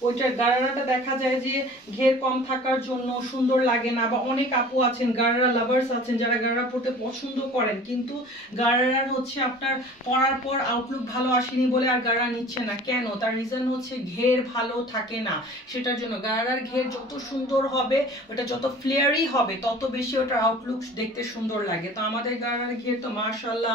ওইটার গারারাটা দেখা যায় যে ঘের কম থাকার জন্য সুন্দর লাগে না, বা অনেক আপু আছেন গারারা লাভার্স আছেন যারা গারারা পরতে পছন্দ করেন কিন্তু গারারার হচ্ছে আপনার পরার পর আউটলুক ভালো আসেনি বলে আর গারারা নিচ্ছে না। কেন? তার রিজন হচ্ছে ঘের ভালো থাকে না, সেটার জন্য গারারার ঘের যত সুন্দর হবে, ওটা যত ফ্লেয়ারি হবে তত বেশি ওটার আউটলুক দেখতে সুন্দর লাগে। তো আমাদের গারারার ঘের তো মাশাআল্লাহ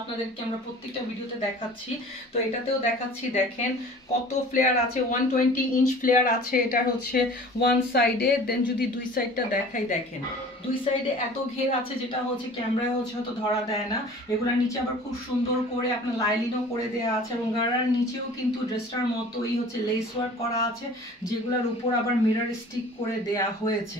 আপনাদেরকে আমরা প্রত্যেকটা ভিডিওতে দেখাচ্ছি, তো এটাতেও দেখাচ্ছি, দেখেন কত ফ্লেয়ার আছে, 120 ইঞ্চ ফ্লেয়ার আছে এটার হচ্ছে ওয়ান সাইডে। দেন যদি দুই সাইডটা দেখাই, দেখেন দুই সাইডে এত ঘের আছে যেটা হচ্ছে ক্যামেরায় হচ্ছে হয়তো ধরা দেয় না। এগুলোর নিচে আবার খুব সুন্দর করে আপনার লাইলিনও করে দেওয়া আছে, এবং গারার নিচেও কিন্তু ড্রেসটার মতোই হচ্ছে লেস ওয়ার্ক করা আছে, যেগুলোর উপর আবার মিরর স্টিক করে দেয়া হয়েছে।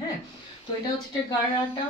হ্যাঁ, তো এটা হচ্ছে গারাটা,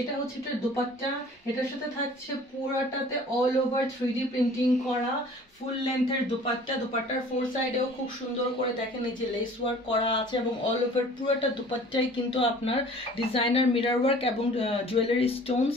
এটা হচ্ছে এটা দোপাট্টা, এটার সাথে থাকছে পুরাটাতে অল ওভার 3D প্রিন্টিং করা ফুল লেন্থের দোপাট্টা। দোপাট্টার ফোর সাইডেও খুব সুন্দর করে দেখেন এই যে লেস ওয়ার্ক করা আছে, এবং অল ওভার পুরোটা দোপাট্টাই কিন্তু আপনার ডিজাইনার মিরর ওয়ার্ক এবং জুয়েলারি স্টোনস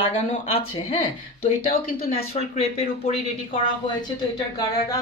লাগানো আছে। হ্যাঁ, তো এটাও কিন্তু ন্যাচারাল ক্রেপের উপরই রেডি করা হয়েছে। তো এটার গারারা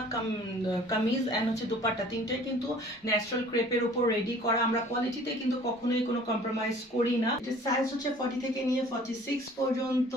কামিজ এন্ড হচ্ছে দোপাট্টা তিনটাই কিন্তু ন্যাচারাল ক্রেপের উপর রেডি করা। আমরা কোয়ালিটিতে কিন্তু কখনোই কোনো কম্প্রোমাইজ করি না। এটার সাইজ হচ্ছে 40 থেকে নিয়ে 46 পর্যন্ত।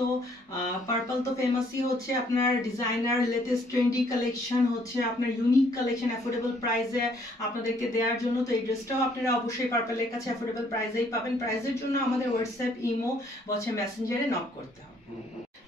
পার্পল তো ফেমাসই হচ্ছে আপনার ডিজাইনার লেটেস্ট ট্রেন্ডি কালেকশন, হচ্ছে আপনার ইউনিক কালেকশন অ্যাফোর্ডেবল প্রাইসে আপনাদেরকে দেওয়ার জন্য। তো এই ড্রেসটাও আপনারা অবশ্যই পার্পলের কাছে অ্যাফোর্ডেবল প্রাইসেই পাবেন। প্রাইসের জন্য আমাদের হোয়াটসঅ্যাপ, ইমো বা মেসেঞ্জারে নক করতে হবে।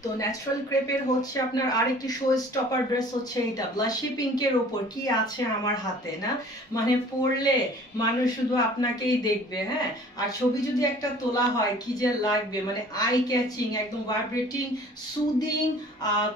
তো ন্যাচারাল ক্রেপের হচ্ছে আপনার আরেকটি শো স্টপার ড্রেস হচ্ছে এটা ব্লাশি পিঙ্কের উপর কি আছে আমার হাতে, না মানে পরলে মানুষ শুধু আপনাকেই দেখবে। হ্যাঁ, আর ছবি যদি একটা তোলা হয় কি যে লাগবে, মানে আই ক্যাচিং, একদম ভাইব্রেটিং, সুদিং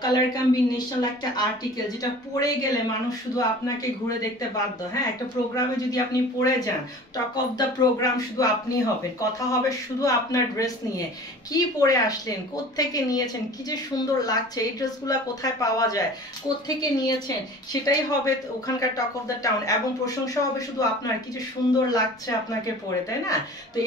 কালার কম্বিনেশন একটা আর্টিকেল, যেটা পরে গেলে মানুষ শুধু আপনাকে ঘুরে দেখতে বাধ্য। হ্যাঁ, একটা প্রোগ্রামে যদি আপনি পরে যান, টক অফ দ্য প্রোগ্রাম শুধু আপনি হবেন, কথা হবে শুধু আপনার ড্রেস নিয়ে, কি পরে আসলেন, কোত্থেকে নিয়েছেন, কি যে সুন্দর লাগছে, এই ড্রেসগুলো কোথায় পাওয়া যায়, কোত্থেকে নিয়েছেন, সেটাই হবে ওখানকার টক অফ দ্য টাউন, এবং প্রশংসা হবে শুধু আপনার, কি যে সুন্দর লাগছে আপনাকে পরে, তাই না? তো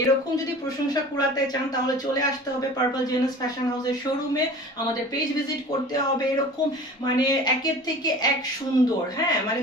এরকম যদি প্রশংসা কুড়াতে চান তাহলে চলে আসতে হবে পার্পল জেনাস ফ্যাশন হাউসের শোরুমে, আমাদের পেজ ভিজিট করতে হবে। এরকম মানে একের থেকে এক সুন্দর, হ্যাঁ মানে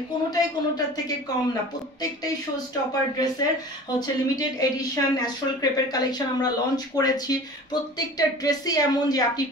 কোনোটার থেকে কম না, প্রত্যেকটাই শো স্টপার ড্রেসের হচ্ছে লিমিটেড এডিশন ন্যাচারাল ক্রেপের কালেকশন আমরা লঞ্চ করেছি। প্রত্যেকটা ড্রেসই এমন যে আপনি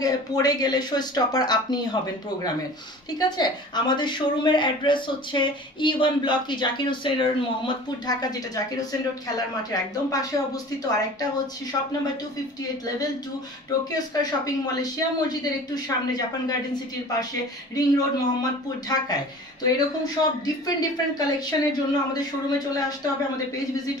পরে গেলে শো স্টপার আপনিই হবেন প্রোগ্রামের। ঠিক আছে, আমাদের শোরুমের অ্যাড্রেস হচ্ছে E1 block, Zakir Hossain road, Mohammadpur, Dhaka, যেটা জাকির হোসেন রোড খেলার মাঠের একদম পাশে অবস্থিত। আর একটা হচ্ছে shop number 258 level 2 Tokyo square shopping মলে, শিয়া মসজিদের একটু সামনে, জাপান গার্ডেন সিটির পাশে, রিং রোড, মোহাম্মদপুর, ঢাকায়। তো এরকম সব ডিফারেন্ট কালেকশনের জন্য আমাদের শোরুমে চলে আসতে হবে, আমাদের পেজ ভিজিট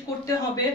করতে হবে।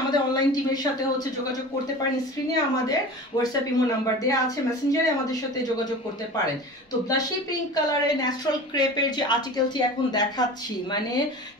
আমাদের অনলাইন টিমের সাথে হচ্ছে যোগাযোগ করতে পারেন, স্ক্রিনে আমাদের হোয়াটসঅ্যাপ ইমো নাম্বার দেওয়া আছে, মেসেঞ্জারে আমাদের সাথে যোগাযোগ করতে পারেন। তো ব্লাশি পিঙ্ক কালারের ন্যাচারাল ক্রেপের যে আর্টিকেলটি এখন দেখাচ্ছি, মানে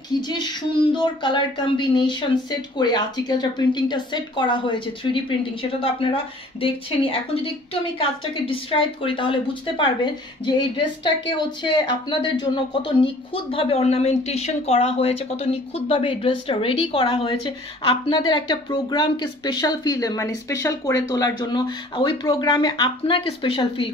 কি যে সুন্দর কালার কম্বিনেশন সেট করে আর্টিকেলটা প্রিন্টিংটা সেট করা হয়েছে, 3D প্রিন্টিং, সেটা তো আপনারা দেখছেনই। এখন যদি একটু আমি কাজটাকে ডিসক্রাইব করি তাহলে বুঝতে পারবেন যে এই ড্রেসটাকে হচ্ছে আপনাদের জন্য কত নিখুঁতভাবে অর্নামেন্টেশন করা হয়েছে, কত নিখুঁতভাবে এই ড্রেসটা রেডি করা হয়েছে আপনাদের একটা প্রোগ্রামকে স্পেশাল ফিল, মানে স্পেশাল করে তোলার জন্য, ওই প্রোগ্রামে আপনাকে স্পেশাল ফিল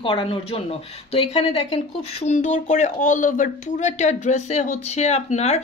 করানোর জন্য। তো এখানে দেখেন খুব সুন্দর করে অল ওভার পুরোটা ড্রেসে হচ্ছে আপনার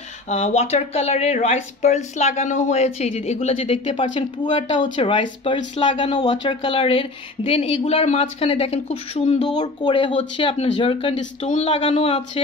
ওয়াটার কালারের রাইস পার্লস লাগানো হয়েছে। এই যে এগুলো যে দেখতে পাচ্ছেন পুরোটা হচ্ছে রাইস পার্লস লাগানো ওয়াটার কালারের। দেন এগুলার মাঝখানে দেখেন খুব সুন্দর করে হচ্ছে আপনার জারকান্ড স্টোন লাগানো আছে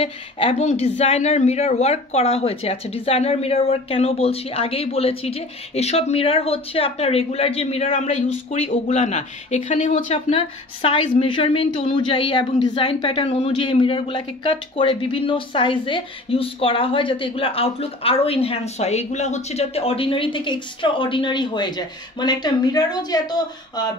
এবং ডিজাইনার মিরর ওয়ার্ক করা হয়েছে। আচ্ছা, ডিজাইনার মিরর ওয়ার্ক কেন বলছি, আগেই বলেছি যে এসব মিরর হচ্ছে আপনার রেগুলার যে মিরর আমরা ইউজ করি ওগুলা না, এখানে হচ্ছে আপনার আপনার সাইজ মেজারমেন্ট অনুযায়ী এবং ডিজাইন প্যাটার্ন অনুযায়ী এই মিররগুলোকে কাট করে বিভিন্ন সাইজে ইউজ করা হয়, যাতে এগুলোর আউটলুক আরও এনহ্যান্স হয়। এগুলো হচ্ছে যাতে অর্ডিনারি থেকে এক্সট্রা অর্ডিনারি হয়ে যায়, মানে একটা মিররও যে এত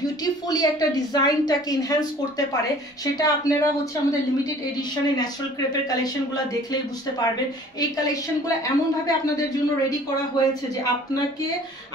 বিউটিফুলি একটা ডিজাইনটাকে এনহ্যান্স করতে পারে, সেটা আপনারা হচ্ছে আমাদের লিমিটেড এডিশনে ন্যাচারাল ক্রেপের কালেকশনগুলো দেখলেই বুঝতে পারবেন। এই কালেকশনগুলো এমনভাবে আপনাদের জন্য রেডি করা হয়েছে যে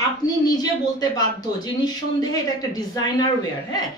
আপনি নিজে বলতে বাধ্য যে নিঃসন্দেহে এটা একটা ডিজাইনার ওয়্যার। হ্যাঁ,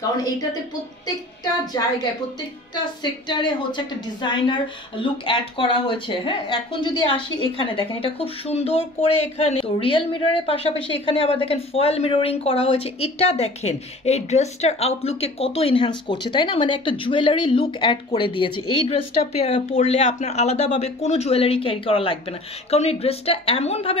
কারণ এইটাতে প্রত্যেকটা জায়গায় প্রত্যেকটা সেক্টরে হচ্ছে একটা ডিজাইনার লুক অ্যাড করা হয়েছে। হ্যাঁ, এখন যদি আসি এখানে দেখেন, এটা খুব সুন্দর করে এখানে তো রিয়েল মিররের পাশাপাশি এখানে আবার দেখেন ফয়েল মিররিং করা হয়েছে। এটা দেখেন এই ড্রেসটার আউটলুককে কত এনহ্যান্স করছে, তাই না? মানে একটা জুয়েলারি লুক অ্যাড করে দিয়েছে। এই ড্রেসটা পরলে আপনার আলাদাভাবে কোনো জুয়েলারি ক্যারি করা লাগবে না, কারণ এই ড্রেসটা এমনভাবে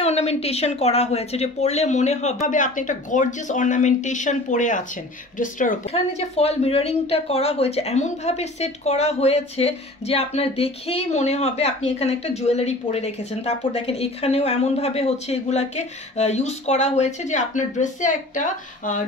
অর্নামেন্টেশন করা হয়েছে যে পরলে মনে হবে আপনি একটা গর্জিয়াস অর্নামেন্টেশন পরে আছেন ড্রেসটার উপর। এখানে যে ফয়েল মিররিংটা করা হয়েছে এমনভাবে সেট করা হয়েছে যে আপনার দেখেই মনে হবে আপনি এখানে একটা জুয়েলারি পরে রেখেছেন। তারপর দেখেন এখানেও এমনভাবে হচ্ছে এগুলাকে ইউজ করা হয়েছে যে আপনার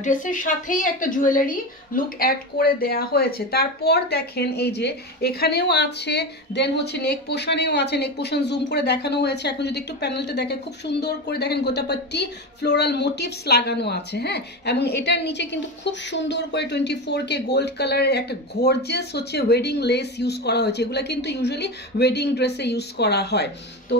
ড্রেসের সাথেই একটা জুয়েলারি লুক অ্যাড করে দেয়া হয়েছে। তারপর দেখেন এই যে এখানেও আছে, দেন হচ্ছে নেক পোশনেও আছে। নেক পোশন জুম করে দেখানো হয়েছে। এখন যদি একটু প্যানেলটা দেখেন, খুব সুন্দর করে দেখেন গোটাপাট্টি ফ্লোরাল মোটিভস লাগানো আছে। হ্যাঁ, এবং এটার নিচে কিন্তু খুব সুন্দর করে 24K গোল্ড কালারের একটা গর্জিয়াস হচ্ছে ওয়েডিং লেস ইউজ করা হয়েছে। এগুলো কিন্তু ইউজুয়ালি ওয়েডিং ড্রেসে ইউজ করা হয়। তো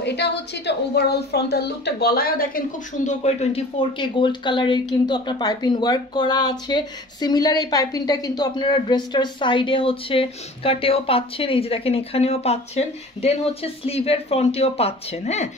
এটা হচ্ছে এটা ওভারঅল ফ্রন্টাল লুকটা। গলায়ও দেখেন খুব সুন্দর করে 24K গোল্ড কালারের কিন্তু আপনার পাইপিং ওয়ার্ক করা আছে। সিমিলার এই পাইপিংটা কিন্তু আপনারা ড্রেসটার সাইডে হচ্ছে কাটেও পাচ্ছেন, এই যে দেখেন এখানেও পাচ্ছেন, দেন হচ্ছে স্লিভের ফ্রন্টেও পাচ্ছেন। হ্যাঁ,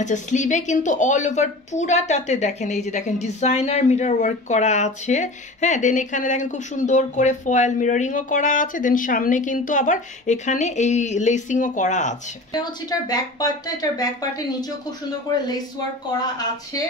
আচ্ছা, স্লিভে কিন্তু অল ওভার পুরাটাতে দেখেন এই যে দেখেন ডিজাইনার মিরর ওয়ার্ক করা আছে। হ্যাঁ, দেন এখানে দেখেন খুব সুন্দর করে ফয়েল মিররিংও করা আছে। দেন সামনে কিন্তু আবার এখানে এই লেসিংও করা আছে। এটা হচ্ছে এটার ব্যাক পার্টটা। এটার ব্যাক পার্টের নিচেও খুব সুন্দর করে লেস ওয়ার্ক করা আছে।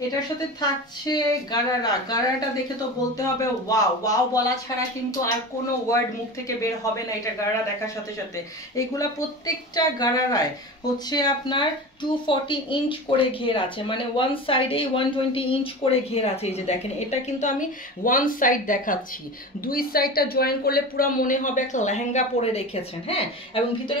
এটার সাথে থাকছে গারাটা দেখে তো বলতে হবে ওয়াও। ওয়াও বলা ছাড়া কিন্তু আর কোনো ওয়ার্ড মুখ থেকে বের হবে না এটা গারা দেখার সাথে সাথে। এগুলা প্রত্যেকটা গারারায় হচ্ছে আপনার 240 ইঞ্চ করে ঘের আছে, মানে ওয়ান সাইডেই 120 ইঞ্চ করে ঘের আছে। এই যে দেখেন এটা কিন্তু আমি ওয়ান সাইড দেখাচ্ছি, দুই সাইডটা জয়েন করলে পুরো মনে হবে একটা লেহেঙ্গা পরে রেখেছেন। হ্যাঁ, এবং ভিতরে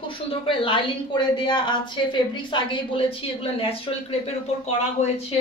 খুব সুন্দর করে লাইলিং করে দেয়া আছে। ফেব্রিক্স আগেই বলেছি এগুলো ন্যাচারাল ক্রেপের উপর করা হয়েছে,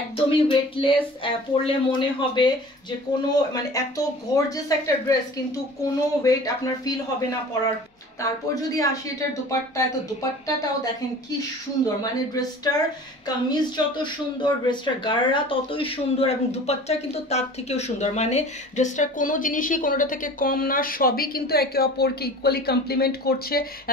একদমই ওয়েটলেস। পরলে মনে হবে যে কোনো মানে এত গর্জিয়াস একটা ড্রেস কিন্তু কোনো ওয়েট আপনার ফিল হবে না পরার। তারপর যদি আসি এটার দুপাট্টা, তো দুপাট্টাটাও দেখেন কি সুন্দর, মানে ড্রেসটার কামিজ যত সুন্দর ড্রেসটার গাড়া ততই সুন্দর, এবং দুপাট্টা কিন্তু তার থেকেও সুন্দর। মানে ড্রেসটার কোনো জিনিসই কোনোটা থেকে কম না, সবই কিন্তু একে অপরকে ইকুয়ালি কমপ্লিমেন্ট করছে।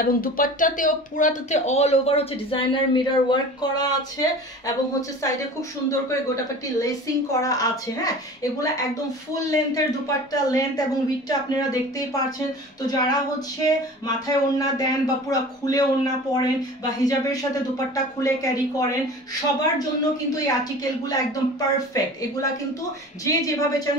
এবং দুপাট্টাতেও পুরাটাতে অল ওভার হচ্ছে ডিজাইনার মিরর ওয়ার্ক করা আছে, এবং হচ্ছে সাইডে খুব সুন্দর করে গোটাপাটি লেসিং করা আছে। হ্যাঁ, এগুলা একদম ফুল লেন্থের দুপাট্টা, লেন্থ এবং উইডথটা আপনারা দেখতেই পাচ্ছেন। তো যারা হচ্ছে মাথায় ওড়না দেন বা পুরো খুলে ওড়না পরেন বা হিজাবের সাথে দুপাট্টা খুলে ক্যারি করেন, সবার জন্য কিন্তু এই আর্টিকেলগুলো একদম পারফেক্ট। এগুলা কিন্তু যে যেভাবে চান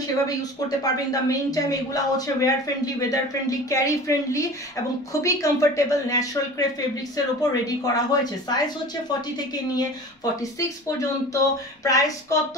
সেভাবে ইউজ করতে পারবেন। দ্য মেইন টাইম এগুলা হচ্ছে wear friendly, weather friendly, carry friendly এবং খুবই কমফোর্টেবল ন্যাচারাল ক্রেপ ফেব্রিক্সের উপর রেডি করা হয়েছে। সাইজ হচ্ছে 40 থেকে নিয়ে 46 পর্যন্ত। প্রাইস কত?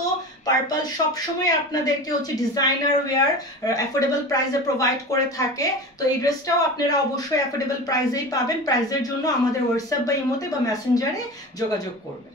পার্পল সবসময় আপনাদেরকে হচ্ছে ডিজাইনার ওয়্যার অ্যাফোর্ডেবল প্রাইসে প্রোভাইড করে থাকে। তো এই ড্রেসটাও আপনারা অবশ্যই অ্যাফোর্ডেবল প্রাইসেই পাবেন। প্রাইসের জন্য আমাদের হোয়াটসঅ্যাপ বা ইমোতে বা মেসেঞ্জারে যোগাযোগ করবেন।